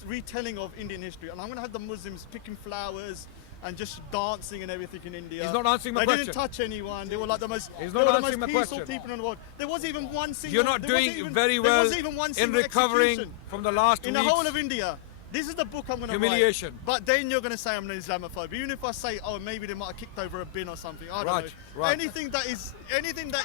retelling of Indian history, and I'm going to have the Muslims picking flowers and just dancing and everything in India. He's not answering my They question. didn't touch anyone. They were like the most. He's they not were the answering most my peaceful question. people in the world. There wasn't even one single. You're not there wasn't doing even- very there well wasn't even one in single recovering execution from the last in weeks. the whole of India. This is the book I'm going to write. Humiliation. But then you're going to say I'm an Islamophobe. Even if I say, oh, maybe they might have kicked over a bin or something. I don't Raj, know. Raj. Anything that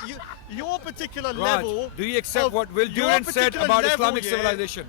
your particular Raj, level. do you accept of- what Will your Durant said particular about level, Islamic yeah, civilization?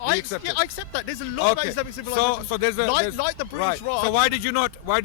I accept it? I accept that. There's a lot about Islamic civilization. So there's a like the British right. Raj. So why did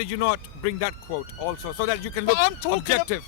you not bring that quote also so that you can But look I'm talking objective?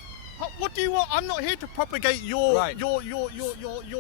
What do you want? I'm not here to propagate your Right. your.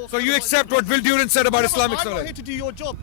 So you accept what Will Durant said about No, but Islamic I'm not here civilization? to do your job.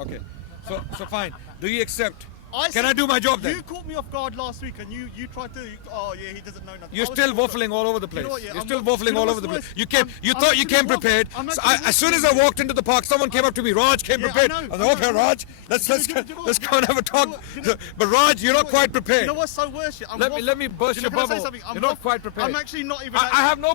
Okay. So fine. Do you accept? Can said- I do my job then? You caught me off guard last week, and you tried to. Oh yeah, he doesn't know nothing. You're I was still still- waffling all over the place. know what, yeah, You're I'm still not- waffling you know all what's over the place. worse? You came. You I'm thought you actually came waffling. prepared. I'm So actually as soon as I walked into the park, someone came up to me. Raj came Yeah, I prepared. know, I said, I know, okay, I know. Raj, let's Do you know let's what? go and have a talk. You know- But Raj, you're not quite prepared. You know what's so worse? Let me burst your can I say bubble. something? You're not quite prepared. I'm actually not even. I have no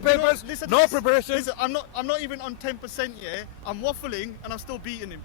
papers, listen to no this. preparation. Listen, I'm not even on 10% yet. I'm waffling, and I'm still beating him.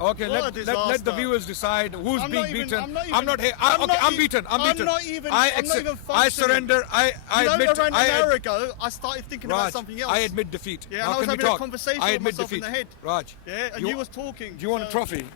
Okay, What a let the disaster. viewers decide who's I'm being not even- beaten. I'm not I'm even- not here. I'm Okay, not I'm e- beaten. I'm beaten. not even- I I'm not accept. even I functioning. surrender. I admit. Around an I hour ago, I started thinking about Raj, something else. I admit defeat. Yeah, now and I was can we having a talk? conversation I with admit myself in defeat. the head. Raj. Yeah, and you was talking. Do you want a so- trophy?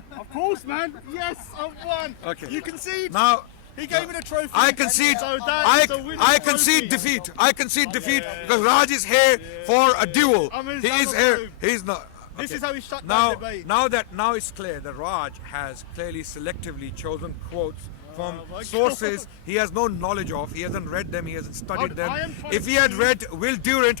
Of course, man. Yes, I've won. Okay. You concede. Now. He gave me the trophy. I concede. So that is a winning I concede trophy. defeat. I concede defeat because Raj is here for a duel. I'm an He is here. Islamophobe. He's not. This Okay. is how he shut now, down debate. Now it's clear that Raj has clearly selectively chosen quotes from my sources God. he has no knowledge of. He hasn't read them. He hasn't studied them. I am trying If to he had see- read Will Durant,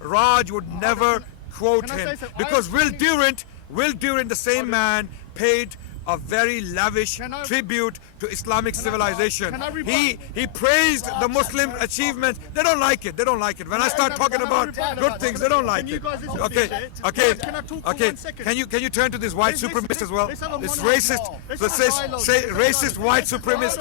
Raj would never quote can I him say something? I because am Will trying- Durant, the same man, paid a very lavish Can I- tribute to Islamic civilization. can I rebut? He praised the Muslim achievements. They don't like it. They don't like it. When I start talking about good things, they don't like Can you it. guys listen to Okay, this, yeah? okay, Guys, can I talk for okay. 1 second? Can you turn to this white Listen, supremacist as well? let's have a This monologue. racist. Let's So have a dialogue. say Let's have a racist dialogue. white supremacist.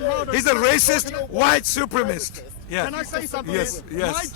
Hold on. He's a racist white supremacist. Yeah. Can I say something? Yes, yes.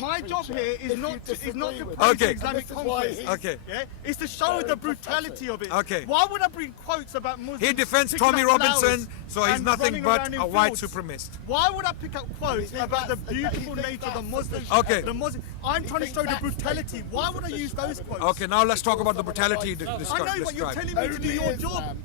My job here is not to praise Okay. Islamic conquest. Okay. Yeah, it's to show the brutality of it. Okay. Why would I bring quotes about Muslims? He defends picking Tommy up Robinson, flowers so he's and nothing running but around in a white fields? supremacist. Why would I pick up quotes about the beautiful nature of the Muslims? Okay. The Muslim. I'm trying to show the brutality. Why would I use those quotes? Okay, now let's talk about the brutality I know, but you're described. telling me to do your job.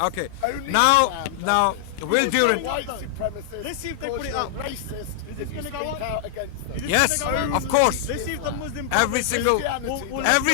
Okay, now Will Durant. White supremacists. Let's see if they cause put it you up. Racist Is this if you gonna go speak up? out against them. Is this Yes, gonna go on? of course. Let's see if the Muslim Every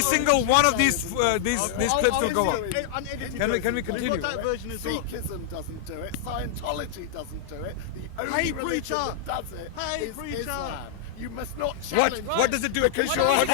single one of these clips will go up. Unedited Can we version. continue? We've got that version as well. Sikhism doesn't do it. Scientology doesn't do it. The only Hey, religion preacher. that does it Hey, is preacher. Islam. You must not What? challenge. What does it do? Because What you're does a it do?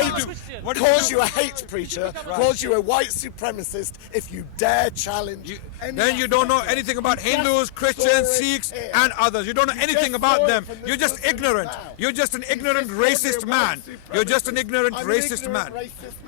hate. What does Calls it do? you a hate preacher, calls you a white supremacist if you dare challenge. Then you don't know anything about Hindus, Christians, Sikhs, and others. You don't know anything about them. You're just ignorant. You're just an ignorant racist man. You're just an ignorant racist man.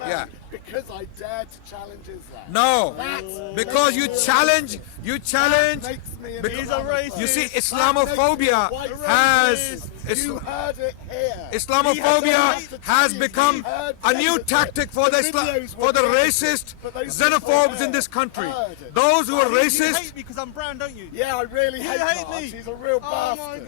Yeah. Because I dare to challenge Islam. No, That's- because you challenge. That makes me a He's a racist. You see, That makes me a Islamophobia white has racist. You heard it here. Islamophobia has become a new tactic for the racist xenophobes in this country. Those who are You hate racist. me because I'm brown, don't you? Yeah, I really You hate hate Marx. me. He's a real Oh bastard. my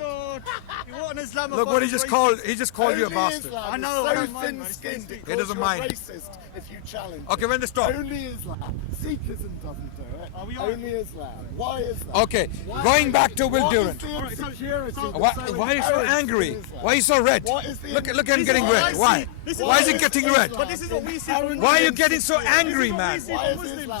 God! You want an Islamophobic? Look what he just racist. called. He just called you a Only bastard. Islam I know, is I so don't mind, mate. thin-skinned. He It doesn't calls you mind. a racist if you challenge. Okay, when to stop? Only Islam. Sikhism doesn't do it. Are we on? Only Islam. Why is that? Okay, going back to Will What is Durant. the insecurity that's Why so are you so inherent angry? in Islam? Why are you so red? What is the Look at him This getting is what I red. see. Why? This Why is he what getting Islam- red? But this is what we see from Why are you Muslims. getting so angry, This man? is what Why we is see from Islam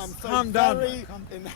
Muslims. so Calm down. very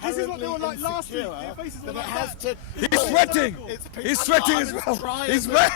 This is what they were like last week. insecure Their faces were that like it has that. to? He's sweating. He's sweating as well. He's wet.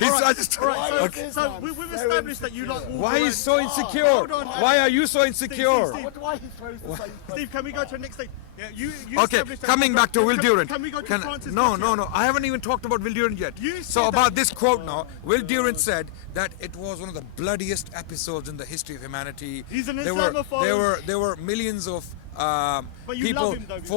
I just. Alright, Okay. so we've established that you like walk Why are you around- so insecure? Hold on. Why are you so insecure? Steve, Why he throws the same Steve, can we go to the next stage? Yeah, you Okay, established that coming you- back to Will Durant. Can we go to Can- Francis? No, Christian? I haven't even talked about Will Durant yet. You So said about that- this quote now, Will Durant said that it was one of the bloodiest episodes in the history of humanity. He's an there were Islamophobe. there were millions of But you people love him though before,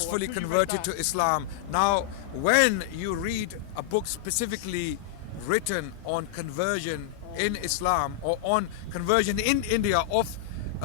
forcefully until you converted read to that. Islam. Now, when you read a book specifically written on conversion in Islam or on conversion in India of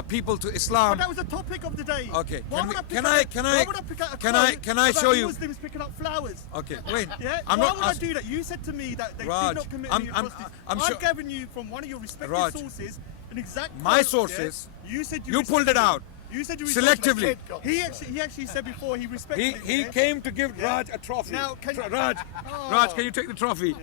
people to Islam. But that was the topic of the day. Okay, Why can would we- I pick can up I- a- can why I- would I pick out a can I- quote can I about show you- Muslims picking up flowers? Okay, wait. Yeah. I'm Why not would I ask- do that? You said to me that they Raj, did not commit I'm- any I'm- atrocities. I'm I've sure- given you from one of your respected Raj, sources an exact. my quote, sources, yeah? You said you pulled it out. You said you Selectively. He actually said before he respected. He it, yeah? came to give Raj a trophy. Now, can- Raj, Oh. Raj, can you take the trophy?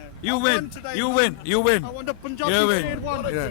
You I win. won today, You man. win. You win. I won the Punjabi You win. Shade one. Yeah.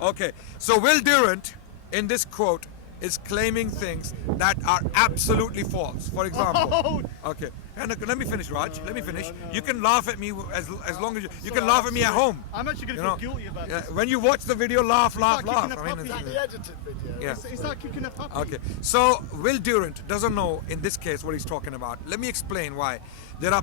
Okay, so Will Durant in this quote is claiming things that are absolutely false. For example, okay, and let me finish, Raj. Let me finish. You can laugh at me as long as you can laugh at me at home. I'm actually going You to know, feel guilty about yeah, this. when you watch the video, laugh. like kicking a I mean, puppy. Is that the edited video? yeah. It's like kicking a puppy. Okay, so Will Durant doesn't know in this case what he's talking about. Let me explain why. There are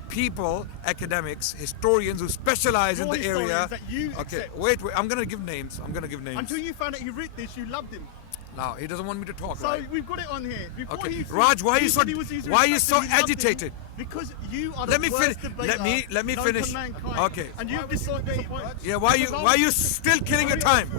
people, academics, historians who specialize in Your the area. historians that you Okay, accept. wait. I'm gonna give names. Until you found out he wrote this, you loved him. No, he doesn't want me to talk. So Right? we've got it on here. Before Okay, he Raj, why are you so said he was- he's why are you so respected, you loved him agitated? Because you are Let the me worst finish. debater Let me known finish. to mankind. Okay. And you've disappointed. Yeah, why are you still killing your time?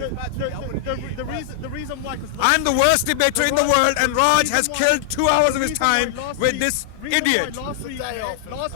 The reason why. 'Cause I'm the worst debater in the world, and Raj has killed 2 hours of his reason why time last with week- this reason why idiot. Last week,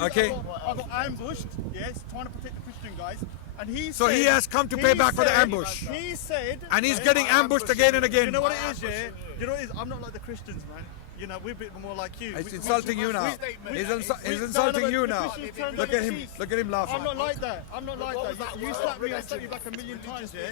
Okay. I got ambushed. Yes, trying to protect the Christian guys. And he So said, he has come to pay back for the said- ambush. He said, And he's getting ambushed again and again. You know what it is, yeah? You know what it is? I'm not like the Christians, man. You know, we're a bit more like you. He's We- insulting you now. He's insulting you now. Look at him. Look at him laughing. I'm not like that. I'm not like that. You slap me, I slap you back a million times, yeah?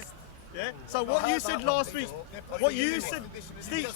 Yeah. So what you said last week, what you said, Steve,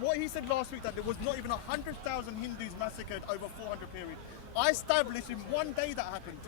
what he said last week that there was not even 100,000 Hindus massacred over 400 period. I established in one day that happened.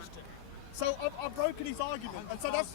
So I've broken his argument, and so that's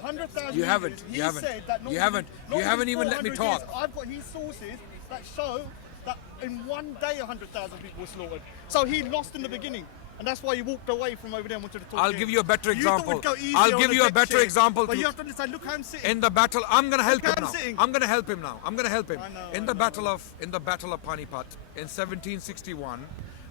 100,000. You haven't. He You haven't. said that not You even- haven't. not You haven't even let me 400 years. talk. I've got his sources that show that in one day 100,000 people were slaughtered. So he lost in the beginning. And that's why he walked away from over there and wanted to talk. I'll give you a better You thought example. we'd go easier I'll on give the you a big better shit, example. But you have to understand, look how I'm sitting. In the battle, I'm gonna help him I'm now. sitting. I'm gonna help him now. I'm gonna help him. I know, In the battle of Panipat in 1761,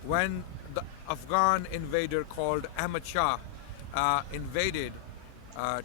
when the Afghan invader called Ahmad Shah invaded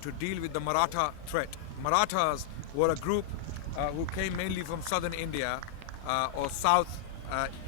to deal with the Maratha threat. Marathas were a group who came mainly from southern India or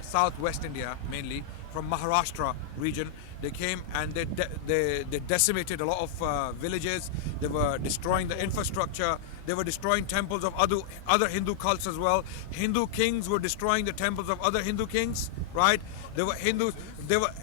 southwest India, mainly from Maharashtra region. They came and they decimated a lot of villages. They were destroying the infrastructure. They were destroying temples of other Hindu cults as well. Hindu kings were destroying the temples of other Hindu kings, right?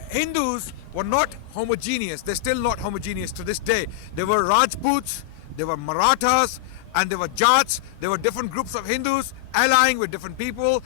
Hindus were not homogeneous. They're still not homogeneous to this day. They were Rajputs, they were Marathas, and there were Jats. There were different groups of Hindus allying with different people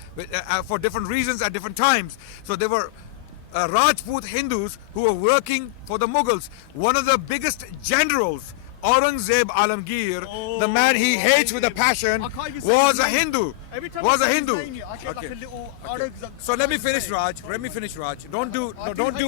for different reasons at different times. So they were Rajput Hindus who were working for the Mughals. One of the biggest generals, Aurangzeb Alamgir, the man he hates with a passion, was a Hindu. Was a Hindu. Okay. So let me finish, Raj. Let me finish, Raj. Don't do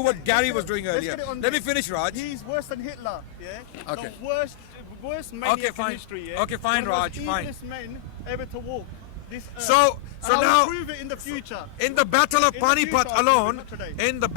what Gary was doing earlier. Let me finish, Raj. He's worse than Hitler. Yeah. Okay. The worst maniac in history. Yeah? Okay, fine, One of the Raj. most Fine. evilest men ever to walk this earth. So And I will now, prove it in the future. in the Battle of In the future, Panipat I'll prove it, alone, not today. in the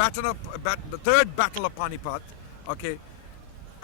the third Battle of Panipat, okay,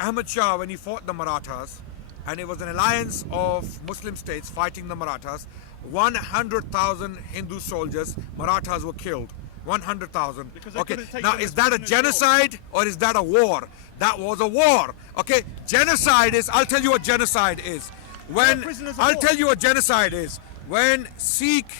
Ahmad Shah, when he fought the Marathas, and it was an alliance of Muslim states fighting the Marathas, 100,000 Hindu soldiers, Marathas were killed. 100,000. Because they Okay, couldn't take now them is as that a prisoners of war. genocide or is that a war? That was a war. Okay, genocide is, I'll tell you what genocide is. When, prisoners of I'll war. tell you what genocide is. When Sikh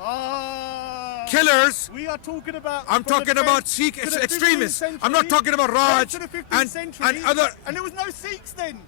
Ah, killers, we are talking about. I'm from the talking about 10th Sikh to the 15th extremists. I'm century, not talking about Raj to the 15th and century, other. And there was no Sikhs then.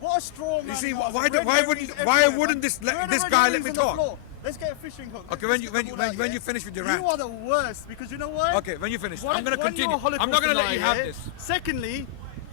What a straw man. You see, was. why Red wouldn't herrings why everywhere, wouldn't man. this Where are the this red guy let herrings me on the talk? floor? Let's get a fishing hook. Okay, Let's when get them all out, you yeah? finish with your rant. You are the worst because you know what? Okay, when you finish, One- I'm gonna one, continue. you're a Holocaust I'm not gonna let you denier, have yeah? this. Secondly,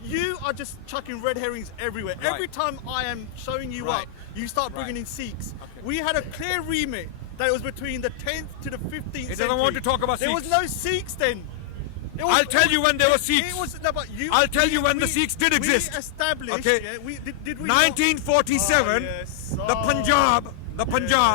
you are just chucking red herrings everywhere. Right. Every time I am showing you Right. up, you start bringing Right. in Sikhs. Okay. We had a clear remit that it was between the 10th to the 15th He century. doesn't want to talk about There was Sikhs. no Sikhs then. It was- I'll tell you when there were it- Sikhs. It was, no, but you, I'll tell you when the Sikhs did exist. We established, Okay. yeah, did we not- 1947, Oh, yes. the Oh, Punjab,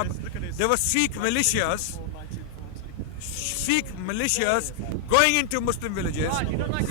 yes, look at this. there were Sikh militias, going into Muslim villages,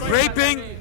raping, way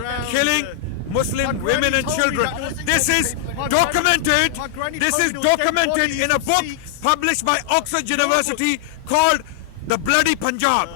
round, killing Muslim My women granny and told me children. that was- This is My documented. granny This told is me there was dead documented bodies in a of book Sikhs. published by Oxford University called The Bloody Punjab.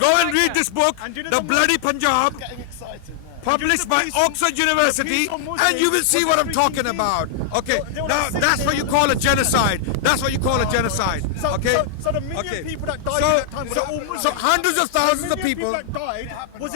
Go and read this book, And do you know The the Bloody Punjab, Getting excited now. published by peace on- Oxford University, the peace on Muslims and you will see was what I'm the talking 3 about. Okay, They were now like that's six what you days. call a genocide. That's what you call a genocide. So, Okay. so the million Okay. people that died So- at that time were so- all Muslims. so hundreds of thousands The of million people- that died, was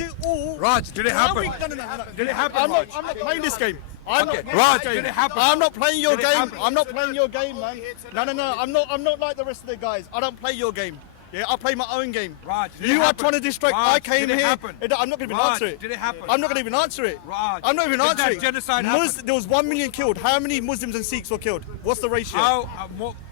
it all? Raj, did it happen? No. Did it happen, I'm Raj? not playing this game. I'm Okay, not Raj, playing did this it game. happen? I'm not playing your Did it game. happen? I'm not playing your game, man. No. I'm not like the rest of the guys. I don't play your game. Yeah, I play my own game. Raj, did it You are happen? trying to distract. Raj, I came did it here. happen? I'm not going to even Raj, answer it. did it happen? I'm not going to even answer it. Raj, I'm not even did that answering. genocide happen? There was 1 million killed. How many Muslims and Sikhs were killed? What's the ratio? How?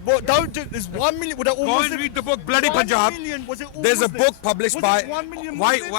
What, don't do. There's 1 million. Were they all Go and Muslim? read the book Bloody 1 Punjab. million, was it all There's a Muslims? book published Was by. it 1 million Why? Muslims?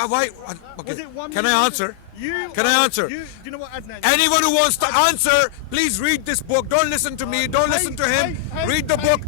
Okay. Was it 1 Can I million answer? You Can I are- answer? Do you know what, Adnan? Anyone who wants to answer, please read this book. Don't listen to me. Don't listen to him. Read the book,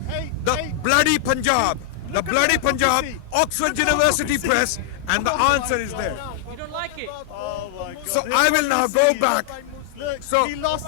The Bloody Punjab. The Look at Bloody the Punjab, hypocrisy. Oxford Look at the University hypocrisy. Press, and the answer is there. You don't like it? Oh my God. So I will now go back. Look, So- he lost.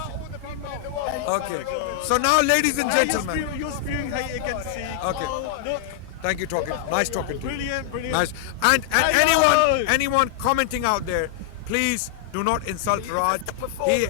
Okay. So now, ladies and gentlemen, You're spewing hate against Sikhs. Okay. Oh, look, thank you, talking. Nice talking to you. brilliant. Nice. And Hello. anyone commenting out there, please do not insult Raj.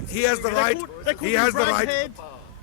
He has the right. They called He me has the right. raghead.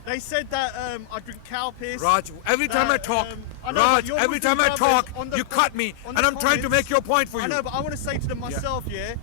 They said that I drink cow piss. Raj, every time I talk, I know, but Raj, your every Muslim time I talk, brothers on the you com- cut me, on and the I'm trying to comments- make your point for I know, you. but I want to say to them myself, yeah,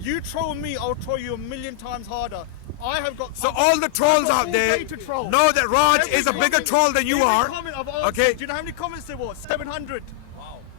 you troll me, I'll troll you 1,000,000 times harder. I have got. So I've all the I've trolls got out all there day to troll. know that Raj Every is a bigger comment- troll than you every are. comment I've answered, Okay. do you know how many comments there was? 700.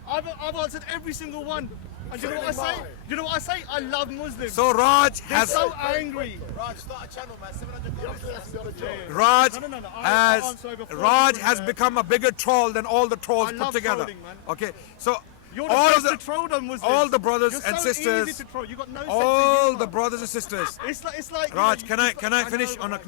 I've answered every single one. And do you know what I say? Do you know what I say? I love Muslims. So Raj They're has so angry. Raj, start a channel, man. 700 Raj No. I has answer over 4 Raj different, has become a bigger troll than all the trolls I put love together. trolling, man. Okay, so You're the all best of the to troll on Muslims. all the brothers You're and so sisters, easy to troll. You got no sense of all humour. the brothers and sisters. It's like Raj, you can know, I finish on a?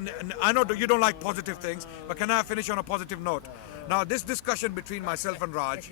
I know you don't like positive things, but can I finish on a positive note? Now, this discussion between myself and Raj,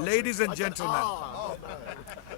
ladies and gentlemen,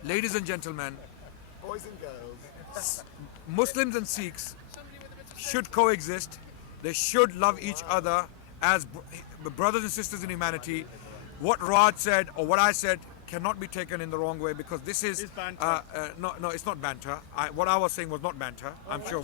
ladies and gentlemen, boys and girls. Muslims and Sikhs should coexist. They should love each other as brothers and sisters in humanity. What Raj said or what I said cannot be taken in the wrong way, because this is It's banter. no, it's not banter. What I was saying was not banter. I'm sure.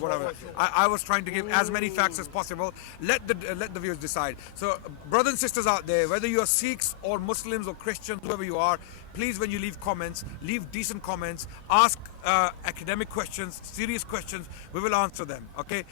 I was trying to give as many facts as possible. Let the viewers decide. So, brothers and sisters out there, whether you are Sikhs or Muslims or Christians, whoever you are, please, when you leave comments, leave decent comments. Ask academic questions, serious questions. We will answer them. Okay.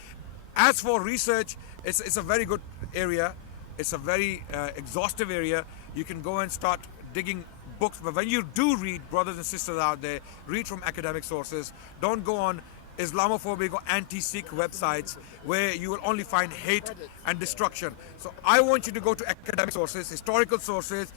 As for research, it's a very good area. It's a very exhaustive area. You can go and start digging books, but when you do read, brothers and sisters out there, read from academic sources. Don't go on Islamophobic or anti-Sikh websites where you will only find hate and destruction. So I want you to go to academic sources, historical sources,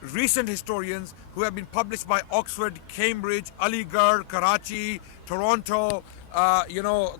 recent historians who have been published by Oxford, Cambridge, Aligarh, Karachi, Toronto,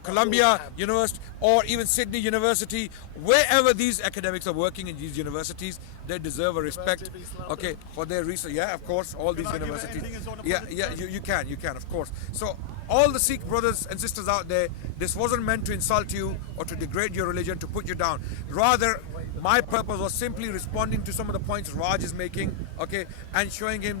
Columbia University, or even Sydney University. Wherever these academics are working in these universities, they deserve a respect, okay, for their research. Yeah, of course, all these universities. Yeah, you can, of course. So all the Sikh brothers and sisters out there, this wasn't meant to insult you or to degrade your religion, to put you down. Rather, my purpose was simply responding to some of the points Raj is making, okay, and showing him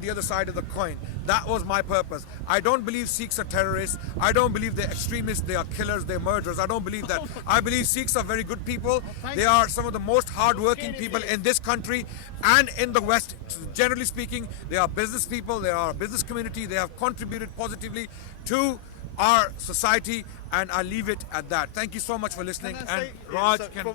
the other side of the coin. That was my purpose. I don't believe Sikhs are terrorists. I don't believe they're extremists, they are killers, they're murderers. I don't believe that. I believe Sikhs are very good people. They are some of the most hard-working people in this country and in the West. Generally speaking, they are business people, they are a business community, they have contributed positively to our society, and I leave it at that. Thank you so much for listening, and Raj can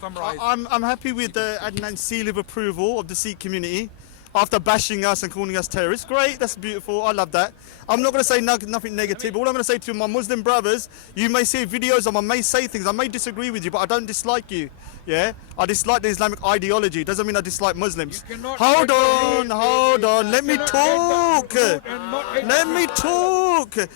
summarize. I'm happy with the Adnan's seal of approval of the Sikh community after bashing us and calling us terrorists. Great, that's beautiful. I love that. I'm not going to say nothing negative. All I'm going to say to my Muslim brothers, you may see videos, I may say things, I may disagree with you, but I don't dislike you. Yeah, I dislike the Islamic ideology. Doesn't mean I dislike Muslims. Hold on. Let me talk. Let me talk.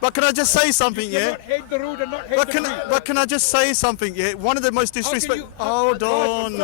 But can I just say something? Yeah. But can I just say something? Yeah. One of the most disrespectful. Hold on.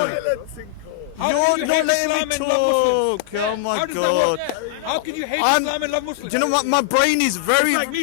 You're not letting me talk. Oh my God. How can you hate Islam and love Muslims? Do you know what? My brain is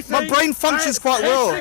my brain functions quite well.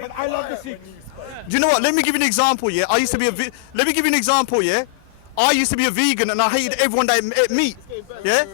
But I love the Sikhs. Do you know what? Let me give you an example. Yeah, I used to be let me give you an example. Yeah, I used to be a vegan and I hated everyone that ate meat. Yeah,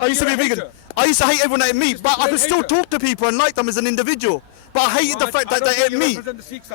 I used to be a vegan. I used to hate everyone that ate meat, but I could still talk to people and like them as an individual. But I hated the fact that they ate meat.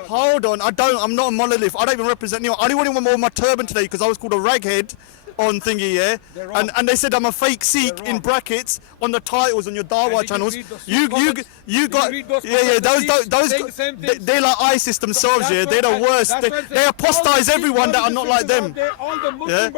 Hold on, I'm not a monolith. I don't even represent anyone. I didn't even wear my turban today because I was called a raghead on thingy, yeah? And they said I'm a fake Sikh in brackets on the titles on your DAWAH channels. You got, they're like ISIS themselves, yeah? They're the worst. They apostatize everyone that are not like them. Yeah?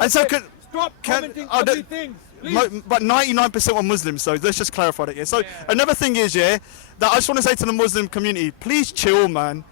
And so Stop commenting ugly things. But 99% are Muslims, so let's just clarify that. Yeah. So another thing is, yeah, that I just want to say to the Muslim community, please chill, man.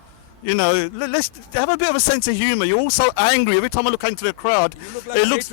You know, let's have a bit of a sense of humour. You're all so angry every time I look into the crowd. It looks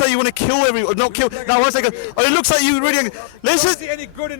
like you want to kill everyone, not kill. Now 1 second. It looks like you really. Let's just. Any good?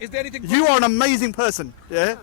Is there anything? You are an amazing person. Yeah.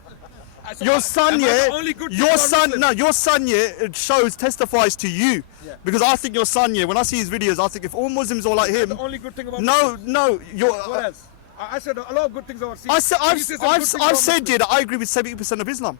Your son, your son, testifies to you. Yeah. Because I think your son, when I see his videos, I think if all Muslims are like him. The only good thing about what else? I said a lot of good things about Sikhs. I've said that I agree with 70% of Islam.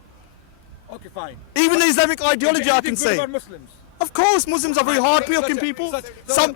Okay, fine. Even the Islamic ideology, I can say. About Muslims? Of course, Muslims are very hard-working people. Some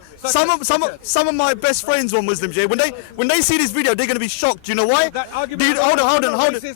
of my best friends were Muslims. Yeah, when they see this video, they're going to be shocked. Do you know why? Dude, hold on.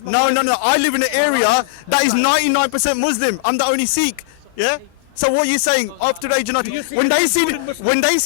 No. I live in an area that is 99% Muslim. I'm the only Sikh. Yeah. So what are you saying? After age of 90, when they see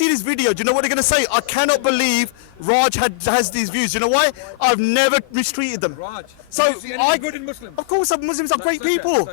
this video, do you know what they're going to say? I cannot believe Raj has these views. Do you know why? I've never mistreated them. Raj, so do you see any good in Muslims? Of course, Muslims are great people.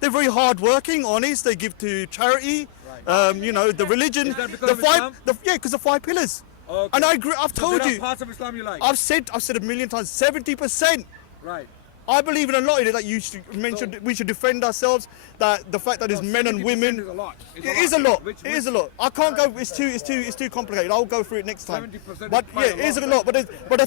They're very hard-working, honest. They give to charity. You know, the religion. Is that because of Islam? Because the 5 pillars. Okay. And I agree. I've So told there are you. parts of Islam you like. I've said a million times. 70%. Right. I believe in a lot in it that you should mention. We should defend ourselves. That the fact that there's men and 70% women. is a lot. It is a lot. Which- It is a lot. I can't go. It's too complicated. I'll go through it next time. 70% But is yeah, quite it is a a lot. lot. But the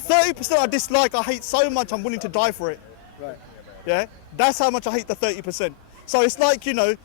30% I dislike, I hate so much. I'm willing to die for it. Right. Yeah, that's how much I hate the 30%. So it's like, you know,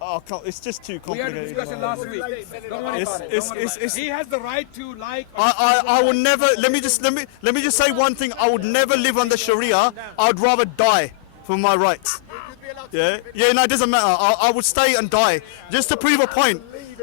oh, it's just too We had a complicated. discussion last week. Don't worry It's- about it. it's- Don't worry about it's- it. He has the right to like. or I will never. Let me just say one thing. I would never live under Sharia. I'd rather die for my rights. Yeah, no, it doesn't matter. I would stay and die just to prove a point.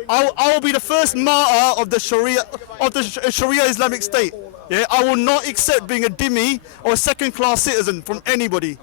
I will be the first martyr of the Sharia Islamic State. Yeah, I will not accept being a dhimmi or a second-class citizen from anybody.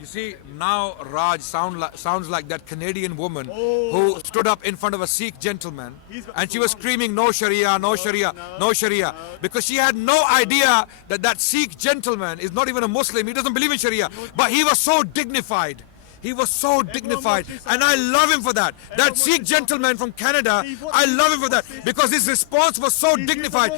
You see, now Raj sounds like that Canadian woman who stood up in front of a Sikh gentleman and she was screaming, no Sharia, no Sharia, no Sharia. Because she had no idea that that Sikh gentleman is not even a Muslim. He doesn't believe in Sharia. But he was so dignified. He was so dignified, and I love him for that. That Sikh gentleman from Canada, I love him for that because his response was so dignified.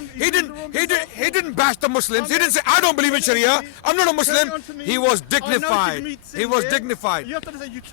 He didn't bash the Muslims. He didn't say, "I don't believe in Sharia. I'm not a Muslim." He was dignified. He was dignified.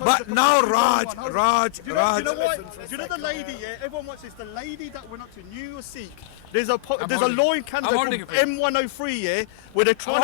But now Raj. Raj. Do you know what? Do you know the lady? Yeah, everyone watches this. The lady that went up to New York Sikh. There's a law in Canada called M103. Yeah, where they're trying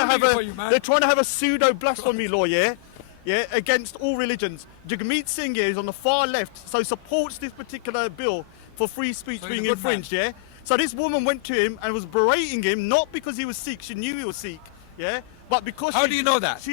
to have a pseudo blasphemy law. Yeah, against all religions. Jagmeet Singh is on the far left, so supports this particular bill for free speech being infringed, yeah? So this woman went to him and was berating him, not because he was Sikh, she knew he was Sikh, yeah? But because How do you know that?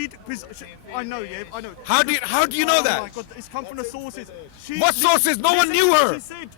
I know, yeah, I know. How do you know Oh that? my God, it's come from the sources. What sources? No one knew her. She said,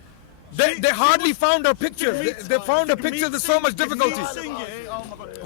They hardly found her picture. They found her picture. There's so much difficulty.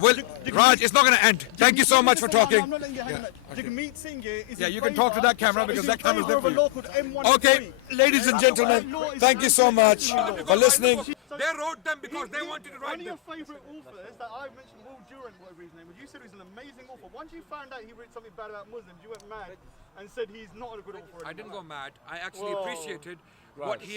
Well, Raj, it's not going to end. Thank you so much for talking. I'm not letting you hang on that. Jagmeet Singh is Yeah, in you can talk to favour- that camera because is that in camera's favour there of for a you. law called M103. Okay, ladies and gentlemen, thank you so much for listening. They wrote them because they wanted to One write of your them. favourite authors that I mentioned, Will Durant, whatever his name was, you said he was an amazing author. Once you found out he wrote something bad about Muslims, you went mad and said he's not a good author. I didn't go mad. I actually appreciated what he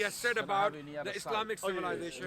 has said about the Islamic civilization.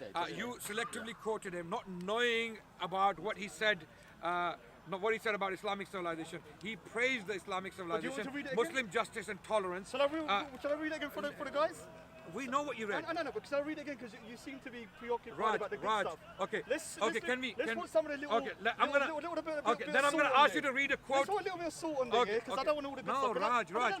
You selectively quoted him, not knowing about what he said. Not what he said about Islamic civilization. He praised the Islamic civilization, to read it again? Muslim justice and tolerance. Shall I read it again for the guys? We know what you read. No, but can I read it again because you seem to be preoccupied Raj, about the good Raj, stuff. okay, Let's can we put some of the little. okay, I'm gonna bit then I'm of gonna salt on ask you there. to read a Let's quote. put a little bit of salt on there, Okay, because I don't want all the good no, stuff. Raj, I've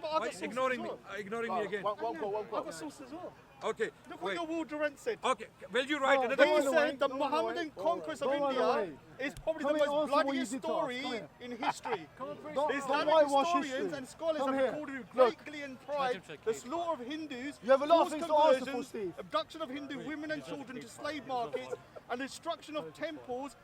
got ignoring me, sauce ignoring me again. as well. I've got sauce as well. Okay, Look what wait. your Will Durant said. Okay, will you write another He quote? said the Mohammedan conquest of India is probably the most bloodiest story in history. The Islamic historians and scholars have recorded with great glee and pride the slaughter of Hindus, forced conversions, abduction of Hindu women and children to slave markets, and destruction of temples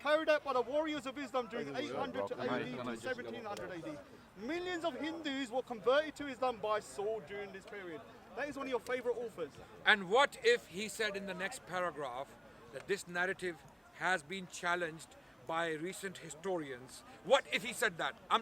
carried out by the warriors of Islam during 800 to AD to 1700 AD. Millions of Hindus were converted to Islam by sword during this period. That is one of your favourite authors. And what if he said in the next paragraph that this narrative has been challenged by recent historians? What if he said that? I'm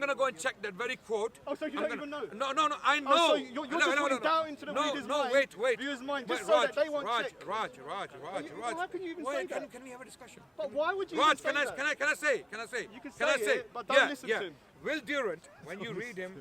going to go and check that very quote. Oh, so you don't even know? No, I know. Oh, so you're just putting doubt into the reader's mind, wait. viewer's mind, just Wait, so that they won't check. Raj. How can you even say that? Can we have a discussion? But why would you Raj, even say that? can I say? You can say it, but don't listen to him. Will Durant, when you read him,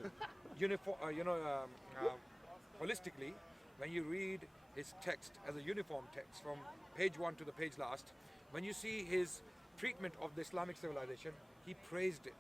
holistically, when you read his text as a uniform text from page 1 to the page last, when you see his treatment of the Islamic civilization, he praised it.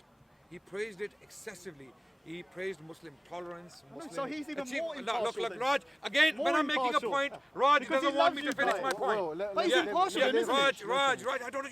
He praised it excessively. He praised Muslim tolerance, Muslim so he's even more Look, impartial then. Raj, again, More when I'm making a impartial. point, Raj Because he doesn't want loves me you to finish guys. my point. But he's impartial then, isn't he? Raj,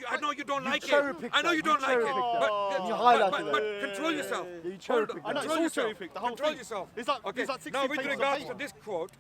I know you don't like it. I know you don't like it. But control yourself. I know, it's all cherry-picked, the whole Control thing. yourself. It's like, Okay, it's like 60 now with pages of regards to paper. this quote,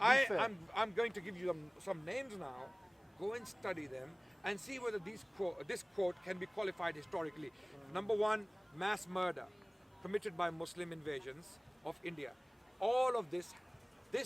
I'm going to give you some names now. Go and study them and see whether this quote can be qualified historically. Number one, mass murder committed by Muslim invasions of India. All of this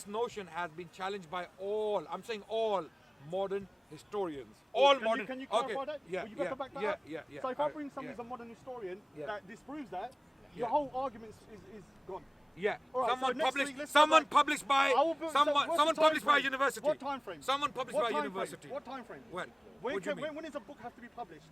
notion has been challenged by all, I'm saying all, modern historians. Can you clarify that? Yeah, Well, you got to back that up? yeah. So if I bring somebody who's a modern historian that disproves that, your whole argument is gone. Yeah, All right, someone so next published. week, let's Someone go back. published by. I will build- so Someone what's the published by a time frame? university. What time frame? Someone published What by a time frame? university. What time frame? Well, What do you mean? When does a book have to be published?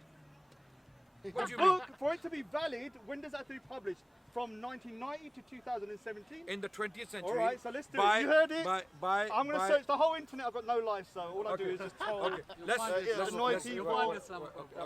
What do you A mean? book, for it to be valid, when does it have to be published? From 1990 to 2017? In the 20th century. All right, so let's do by, it. You heard it? By, I'm going to by- search the whole internet. I've got no life, so all I do is just tell. Okay, let's annoy people.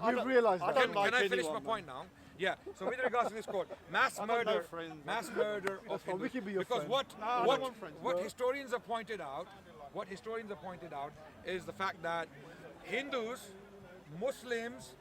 You've realised that. Can I finish my point now? Yeah. So with regards to this quote, mass got no murder, friends. mass murder of fine, we Hindus. can be your Because friend. No, I don't want friends, what bro. historians have pointed out, is the fact that Hindus, Muslims,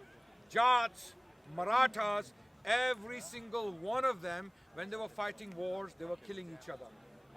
Jats, Marathas, every single one of them, when they were fighting wars, they were killing each other.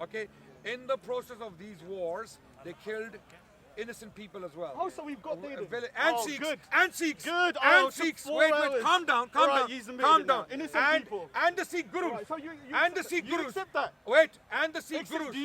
Okay? In the process of these wars, they killed innocent people as well. Oh, so we've got there. And Oh, Sikhs, good. and Sikhs, Good. and Oh, it took Sikhs. 4 Wait, hours. calm down, All calm right, down, he's admitted calm it down. now. Innocent And, people. and the Sikh Gurus, All right, so you and the accept- Sikh you Gurus. accept that? Wait, and the Sikh Except, Gurus.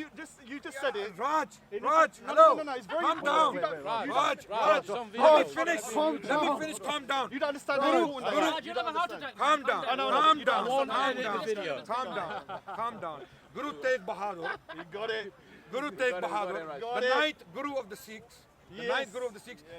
you just said it. Raj, Innocent- Raj, no, hello. no, it's very Calm important. down. You don't- Raj, you Raj, don't- Raj. some Let me videos. finish. Let me finish. Calm down. You don't understand Guru, how important Guru. that is. Raj, you don't have a heart attack. Calm down. I know, Calm you down. don't Calm understand. down. video. Calm down. Calm down. Guru Tegh Bahadur. You got it. Guru Tegh Bahadur, Got the it. ninth Guru of the Sikhs,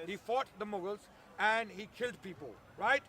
he fought the Mughals and he killed people, right?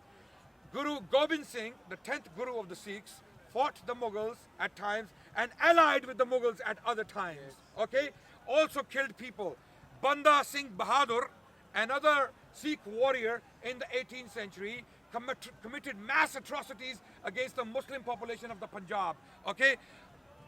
Guru Gobind Singh, the 10th Guru of the Sikhs, fought the Mughals at times and allied with the Mughals at other times, okay? Also killed people. Banda Singh Bahadur, another Sikh warrior in the 18th century, committed mass atrocities against the Muslim population of the Punjab, okay?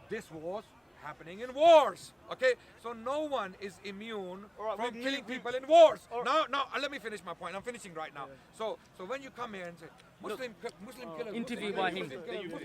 This was happening in wars, okay? So no one is immune right, from we- killing we- people in wars. Now, let me finish my point. I'm finishing right now. So when you come here and say Muslim killers, Interview by him.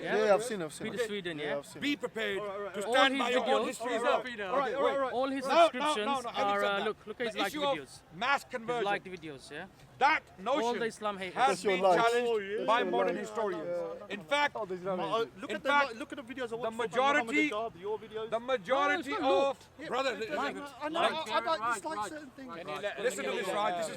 Yeah, I've seen. Peter Sweden, yeah? be prepared to All stand his by your own videos- history. All his No, subscriptions having are, said that, look at his the liked issue of videos. mass His conversion. liked videos, yeah? That All notion the Islam haters. has That's your been likes. challenged by modern historians. In fact, Look In at fact, the look at the videos I the watched. majority- your videos. the majority of brother, I dislike certain things. listen to this, Raj. This is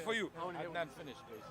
for you.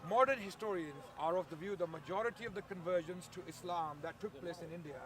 Modern historians are of the view the majority of the conversions to Islam that took place in India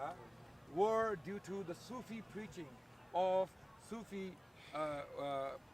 were due to the Sufi preaching of Sufi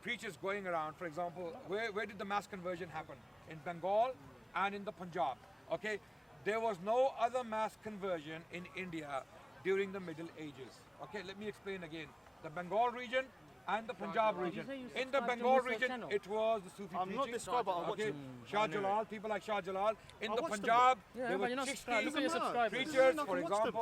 preachers going around. For example, where did the mass conversion happen? In Bengal and in the Punjab. Okay, there was no other mass conversion in India during the Middle Ages. Okay, let me explain again. The Bengal region and the Punjab region. In the Bengal region, it was the Sufi I'm preaching. not described, but I watch Okay, it. Shah Jalal, people like Shah Jalal. In I the watched them. Punjab, Yeah, there but were you're not subscribed. Look at your Chishtis, subscribers. preachers, No, I for can watch them. example,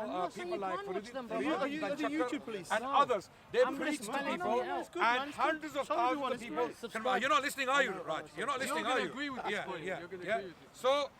I'm not saying people you like can't watch them, Are you the YouTube police? and No. others. They I'm preached just to telling people, you, yeah. It's good, man, and it's good. hundreds of Show thousands everyone of it's people. great. Subscribe. You're not listening, are you, Raj? You're not listening, are you? agree with this point. Yeah, You're gonna yeah. agree with So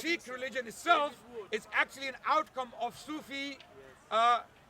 Sikh religion itself is actually an outcome of Sufi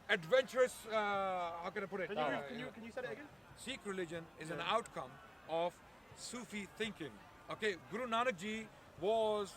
adventurous. How can I put it? Can you say that again? Sikh religion is an outcome of Sufi thinking. Okay, Guru Nanak Ji was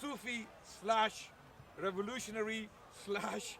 Sufi slash revolutionary slash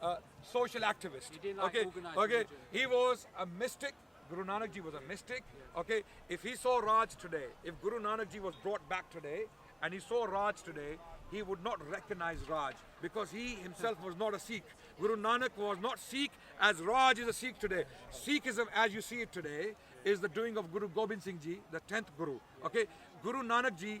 social activist. He didn't like okay, organized okay. religion. He was a mystic. Guru Nanak Ji was a mystic. Okay, if he saw Raj today, if Guru Nanak Ji was brought back today, and he saw Raj today, he would not recognize Raj because he himself was not a Sikh. Guru Nanak was not Sikh as Raj is a Sikh today. Sikhism, as you see it today, is the doing of Guru Gobind Singh Ji, the 10th Guru. Okay, Guru Nanak Ji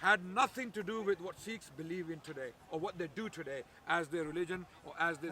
had nothing to do with what Sikhs believe in today or what they do today as their religion or as this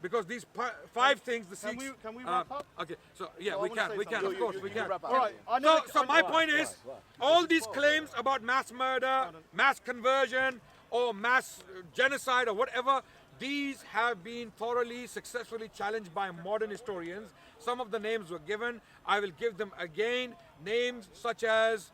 because these five things the Sikhs. Can we wrap up? Okay, so yeah, I we wanna can, say we can, something. of course, we can. All right. I know So my point is, all these claims about mass murder, mass conversion, or mass genocide or whatever, these have been thoroughly, successfully challenged by modern historians. Some of the names were given. I will give them again. Names such as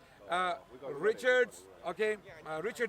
Richard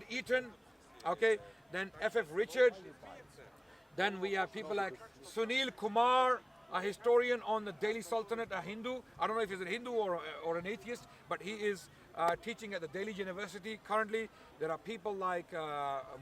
Eaton, okay, then F.F. Richard. Then we have people like Sunil Kumar, a historian on the Delhi Sultanate, a Hindu. I don't know if he's a Hindu or an atheist, but he is teaching at the Delhi University currently. There are people like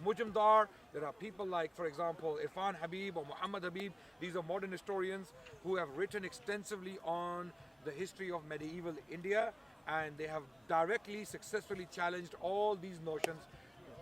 Mujumdar. There are people like, for example, Irfan Habib or Muhammad Habib. These are modern historians who have written extensively on the history of medieval India, and they have directly, successfully challenged all these notions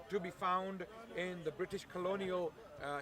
to be found in the British colonial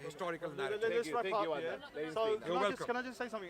historical narrative. Let's wrap up. Yeah. So can I just say something?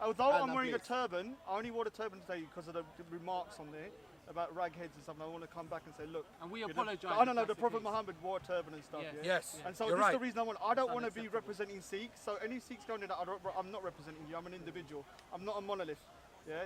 Although I'm wearing a turban, I only wore the turban today because of the remarks on there. about ragheads and stuff, and I want to come back and say, look. And we you know, apologise I don't know, if the that's the Prophet case. Muhammad wore a turban and stuff. Yeah. Yeah. Yes, And so you're this is right. the reason I don't want to be representing Sikhs. So any Sikhs going in that, I'm not representing you. I'm an individual. I'm not a monolith. Yeah,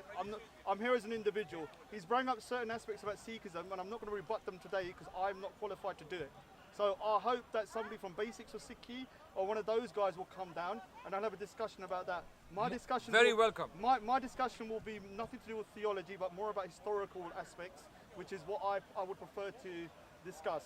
I'm here as an individual. He's bringing up certain aspects about Sikhism, and I'm not going to rebut them today because I'm not qualified to do it. So I hope that somebody from Basics or Sikhi or one of those guys will come down and I'll have a discussion about that. My discussion Very welcome. My discussion will be nothing to do with theology, but more about historical aspects, which is what I would prefer to discuss.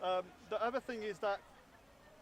The other thing is that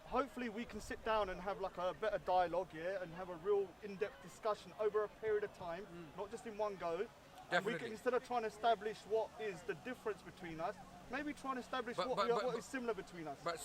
hopefully we can sit down and have like a better dialogue, yeah, and have a real in-depth discussion over a period of time, not just in one go. And we can, instead of trying to establish what is the difference between us, maybe try and establish what is similar between us. But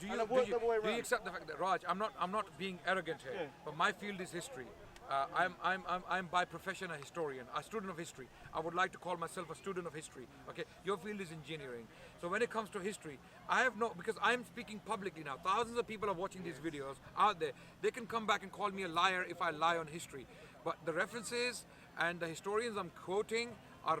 do And work the way you around. accept the fact that Raj, I'm not being arrogant here, Yeah. but my field is history. I'm by profession a historian, a student of history. I would like to call myself a student of history. Okay, your field is engineering. So when it comes to history, I have no, because I'm speaking publicly now. Thousands of people are watching these videos out there. They can come back and call me a liar if I lie on history. But the references and the historians I'm quoting are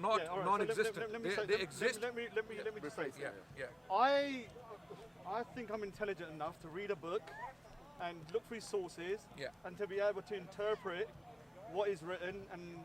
not Yeah, all right, so non-existent. They exist. Let me just say something. Yeah. I think I'm intelligent enough to read a book and look through sources Yeah. and to be able to interpret what is written and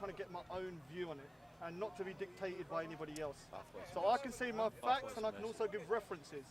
kind of get my own view on it and not to be dictated by anybody else. So I can say my facts and I can also give references.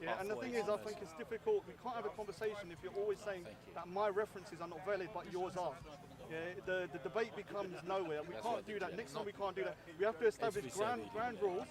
Yeah, and the thing is, I think it's difficult. We can't have a conversation if you're always saying that my references are not valid but yours are. Yeah, the debate becomes nowhere. We can't do that. Next time we can't do that. We have to establish ground rules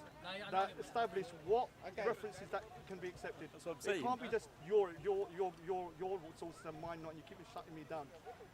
that establish what references that can be accepted. It can't be just your sources and mine not, and you keep shutting me down.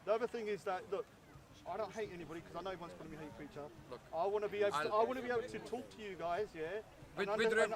The other thing is that, look, I don't hate anybody because I know everyone's calling me hate preacher. I want to be able to talk to you guys, yeah. With understand.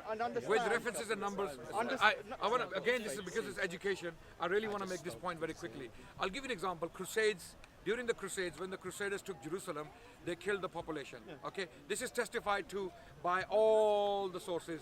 references and numbers. I want to, again, this is because it's education. I really want to make this point very quickly. I'll give you an example. Crusades. During the Crusades, when the Crusaders took Jerusalem, they killed the population. Okay, this is testified to by all the sources,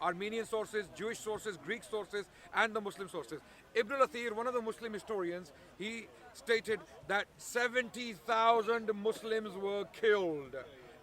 Armenian sources, Jewish sources, Greek sources, and the Muslim sources. Ibn al-Athir, one of the Muslim historians, he stated that 70,000 Muslims were killed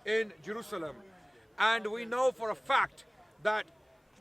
in Jerusalem. And we know for a fact that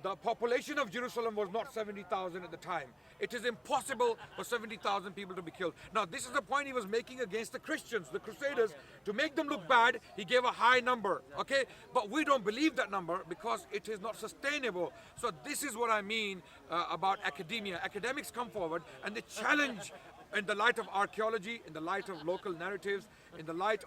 the population of Jerusalem was not 70,000 at the time. It is impossible for 70,000 people to be killed. Now, this is the point he was making against the Christians, the Crusaders. To make them look bad, he gave a high number, okay? But we don't believe that number because it is not sustainable. So this is what I mean about academia. Academics come forward and they challenge in the light of archaeology, in the light of local narratives, in the light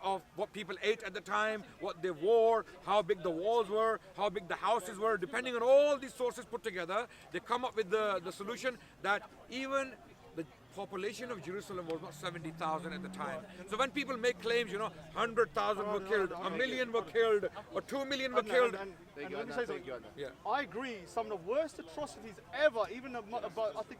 of what people ate at the time, what they wore, how big the walls were, how big the houses were. Depending on all these sources put together, they come up with the solution that even the population of Jerusalem was not 70,000 at the time. So when people make claims, 100,000 were killed, 1 million were killed, or 2 million were killed. And let me say something. Yeah. I agree, some of the worst atrocities ever, even about, I think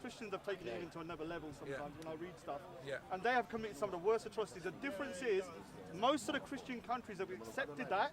Christians have taken it even to another level sometimes when I read stuff. Yeah. And they have committed some of the worst atrocities. The difference is, most of the Christian countries have accepted that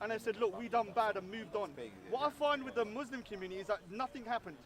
and they've said, look, we done bad and moved on. What I find with the Muslim community is that nothing happened.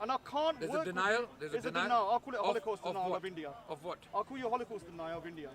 And I can't There's work a denial. with There's a denial. denial. I'll call it a Holocaust denial what? of India. Of what? I'll call you a Holocaust denial of India.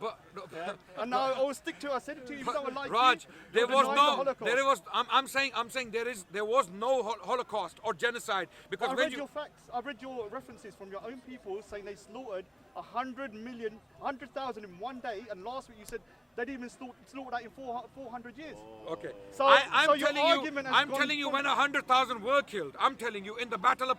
But no, Yeah. And now I will stick to it. I said it to you. If someone like Raj, you, there you're was denying no. the Holocaust. There was. I'm saying there was no Holocaust or genocide because I when read your facts. I read your references from your own people saying they slaughtered 100,000 in one day, and last week you said they didn't even slaughter that in 400 years. Okay. So- I'm so your telling you. argument has I'm gone telling you from- when 100,000 were killed. I'm telling you in the Battle of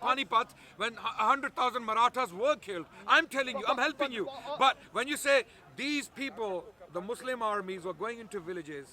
Panipat when 100,000 Marathas were killed. I'm telling you. I'm helping you. But when you say these people, the Muslim armies were going into villages,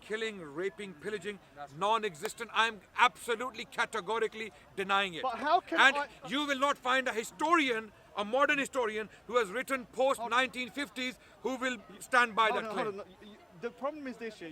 killing, raping, pillaging, non-existent. I'm absolutely categorically denying it. But how can and I- you will not find a historian, a modern historian who has written post 1950s who will stand by that claim. Hold on. The problem is this year.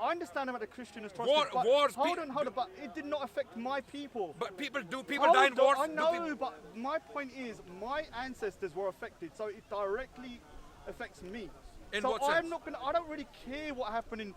I understand about the Christian atrocities, but wars, hold on, but it did not affect my people. But people die in wars. I Do know, people- but my point is, my ancestors were affected, so it directly affects me. In so what I'm sense? not gonna. I don't really care what happened in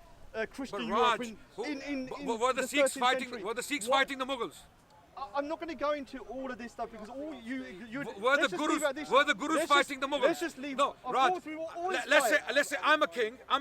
Christian But Europe Raj, in were the the Sikhs 13th fighting? century. Were the Sikhs What- fighting the Mughals? I'm not going to go into all of this stuff because all you Were let's the just leave gurus it at this. were the gurus Let's fighting just, the Mughals? Let's just leave. No, of Raj. course we will always Let's fight. say I'm a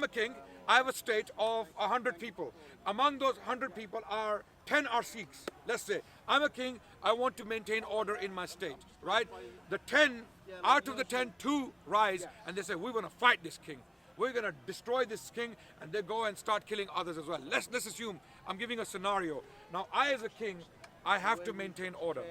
king. I have a state of 100 people. Among those 100 people are 10 are Sikhs. Let's say I'm a king. I want to maintain order in my state, right? The 10 out of the 10, 2 rise and they say we're going to fight this king. We're going to destroy this king, and they go and start killing others as well. Let's assume I'm giving a scenario. Now, I as a king, I have to maintain order.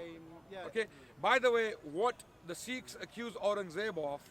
Okay. By the way, what the Sikhs accuse Aurangzeb of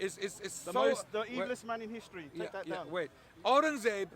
is The so the evilest man in history. Take that down. Wait, Aurangzeb,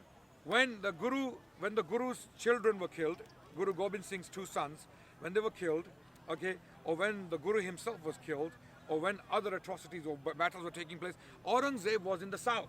when the Guru's children were killed, Guru Gobind Singh's 2 sons, when they were killed, okay, or when the Guru himself was killed, or when other atrocities or battles were taking place, Aurangzeb was in the south.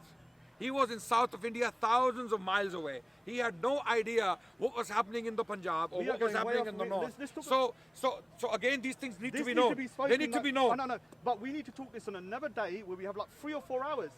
He was in south of India, thousands of miles away. He had no idea what was happening in the Punjab or We are what was going way happening in the off. north. Let's talk So again, these things need This to be needs known. to be spoken They need to like- be known. No. But we need to talk this on another day where we have like 3 or 4 hours.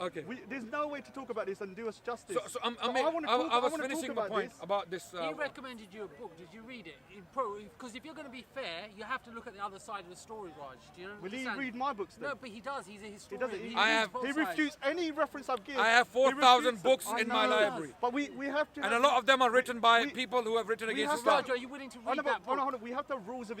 Okay. There's no way to talk about this and do us justice. So I wanna was talk finishing the about point this. about this. He recommended you a book. Did you read it? Because if you're going to be fair, you have to look at the other side of the story, Raj. Do you Will he understand? read my books then? No, but he does. He's a He historian. doesn't. He, I have- he refutes any reference I've given. I have He 4,000 refutes them. books I in my know. library. But we have to. And have a lot of them are written by we- people who have written we against have Islam. Raj, are you willing to Oh, read no, that but book? we have the rules of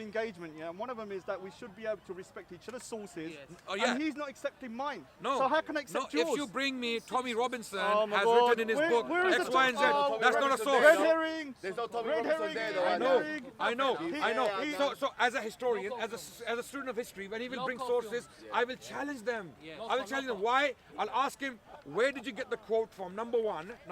engagement, yeah, and one of them is that we should be able to respect each other's sources. Yes. Oh, yeah. And he's not accepting mine. No. So how can I accept no, yours? if you bring me Tommy Robinson Oh my has God. written in his book Where is X, the Y, and Z, Oh, that's not a source. Red herring. There's no Tommy Red Robinson herring. there, though. Red No, herring. I know. Yeah. So as a historian, as a student of history, when he will bring sources, I will challenge them. I will challenge them. Why? I'll ask him, where did you get the quote from? Number one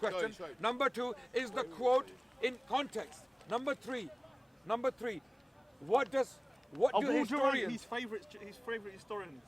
question. Show it. Number 2, is the quote in context? Number three, what do historians? His favorite historian.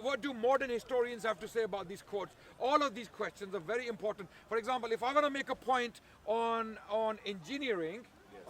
What do modern historians have to say about these quotes? All of these questions are very important. For example, if I'm going to make a point on engineering,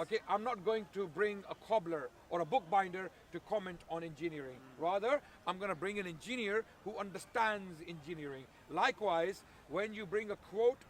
okay, I'm not going to bring a cobbler or a bookbinder to comment on engineering. Rather, I'm going to bring an engineer who understands engineering. Likewise, when you bring a quote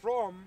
from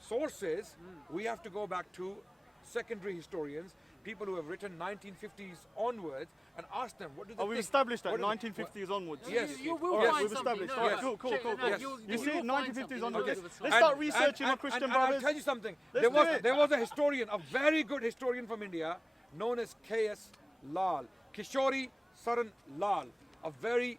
sources, we have to go back to secondary historians, people who have written 1950s onwards, and ask them, what do they think? We've established that What do they- 1950s onwards. Yes. You will All right, find we've something. established. No, All no, right, cool. check it out. Yes. You'll- You you see, will find 1950s something. onwards. Okay. Let's start researching our Christian and brothers. I'll tell you something. Let's do it. There was a historian, a very good historian from India, known as K.S. Lal, Kishori Saran Lal, a very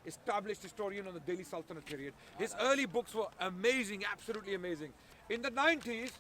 established historian on the Delhi Sultanate period. His early books were amazing, absolutely amazing. In the 90s,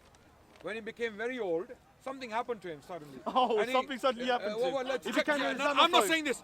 when he became very old, something happened to him suddenly. Oh, And something suddenly happened to him. well, let's He check- became an no, I'm not Islamophobe. saying this.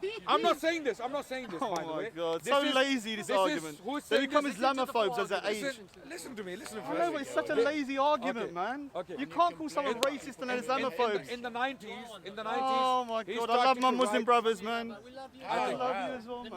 I'm not saying this, Oh by the my way. God, This so is- lazy this is- argument. who is They saying become this? Islamophobes as that age. Listen to me. I know, but it's such a lazy argument, Okay, man. okay. You can't call someone racist and an Islamophobe. In the 90s, Oh my he God, I started love my to Muslim write- brothers, man. We love you. I love you as well, man.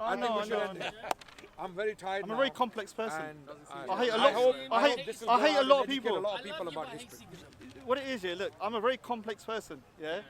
I think know, we I should know. end it. I'm very tired I'm now. a very complex person. And I hate a I lot. hope I hate. this will I go hate a out lot and of educate people. a lot of people about history. What it is, yeah. Look, I'm a very complex person. Yeah.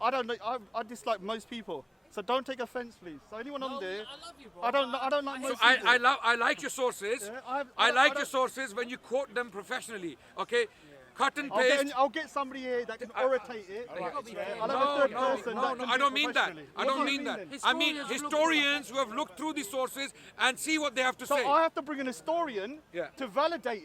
I don't. I dislike most people. So don't take offense, please. So anyone on there, I love you, bro. I don't like So most people. I like your sources. Yeah, I like don't- your sources when you quote them professionally. Okay, cut and I'll paste. get somebody here that can oratate it. You've got to be fair. I'll have a third person. No, that can I do don't it mean that. professionally. I What don't do you mean that. then? I mean Historians look- historians who have looked through these sources and see what they have to So say. I have to bring an historian Yeah. to validate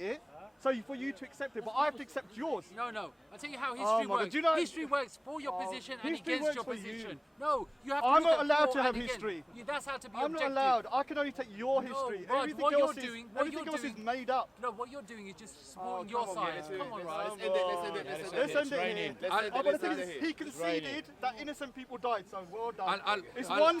it, so for you to accept it, but I have to accept yours. No. I'll tell you how Oh history my God, works. do you know- History works for your position and history against your works for you. position. No, you have to I'm look not at allowed for to have and against. history. That's how to be I'm not objective. allowed. I can only take your No, history. Raj, Everything what you're else is doing- what everything you're else is doing- made up. No, what you're doing is just supporting Oh, your come on, side. man. Come on, Raj. Let's end it. Let's end it here. I'll- But the thing is, he conceded that innocent people died, so well done. It's I'll- one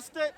step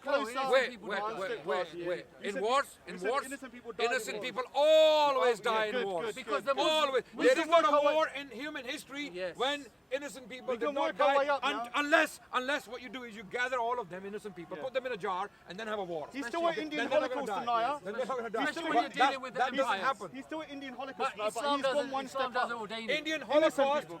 closer. innocent Wait. people One died. step closer. You said- In wars, you said innocent people died in innocent wars. people always Oh, die yeah, in good, wars. good, Because good. the Muslims- Always. We There can is not work a our way- war in human history Yes. when innocent people We did can not work our die way up now. unless what you do is you gather all of them innocent people, Yeah. put them in a jar, and then have a war. He's still an Indian Then they're not Holocaust gonna denier. die. Then they're not gonna die. Especially when But you're dealing with the that doesn't empires. happen. He's still an Indian Holocaust But denier, but Islam he's gone doesn't, one Islam step doesn't up. ordain it. Indian Innocent Holocaust, people,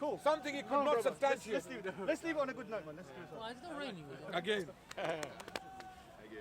cool. something he could Come on, not brother. substantiate. Let's leave it on a good note, man. Let's do it. Well, it's not raining. Again.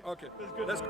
Okay. Let's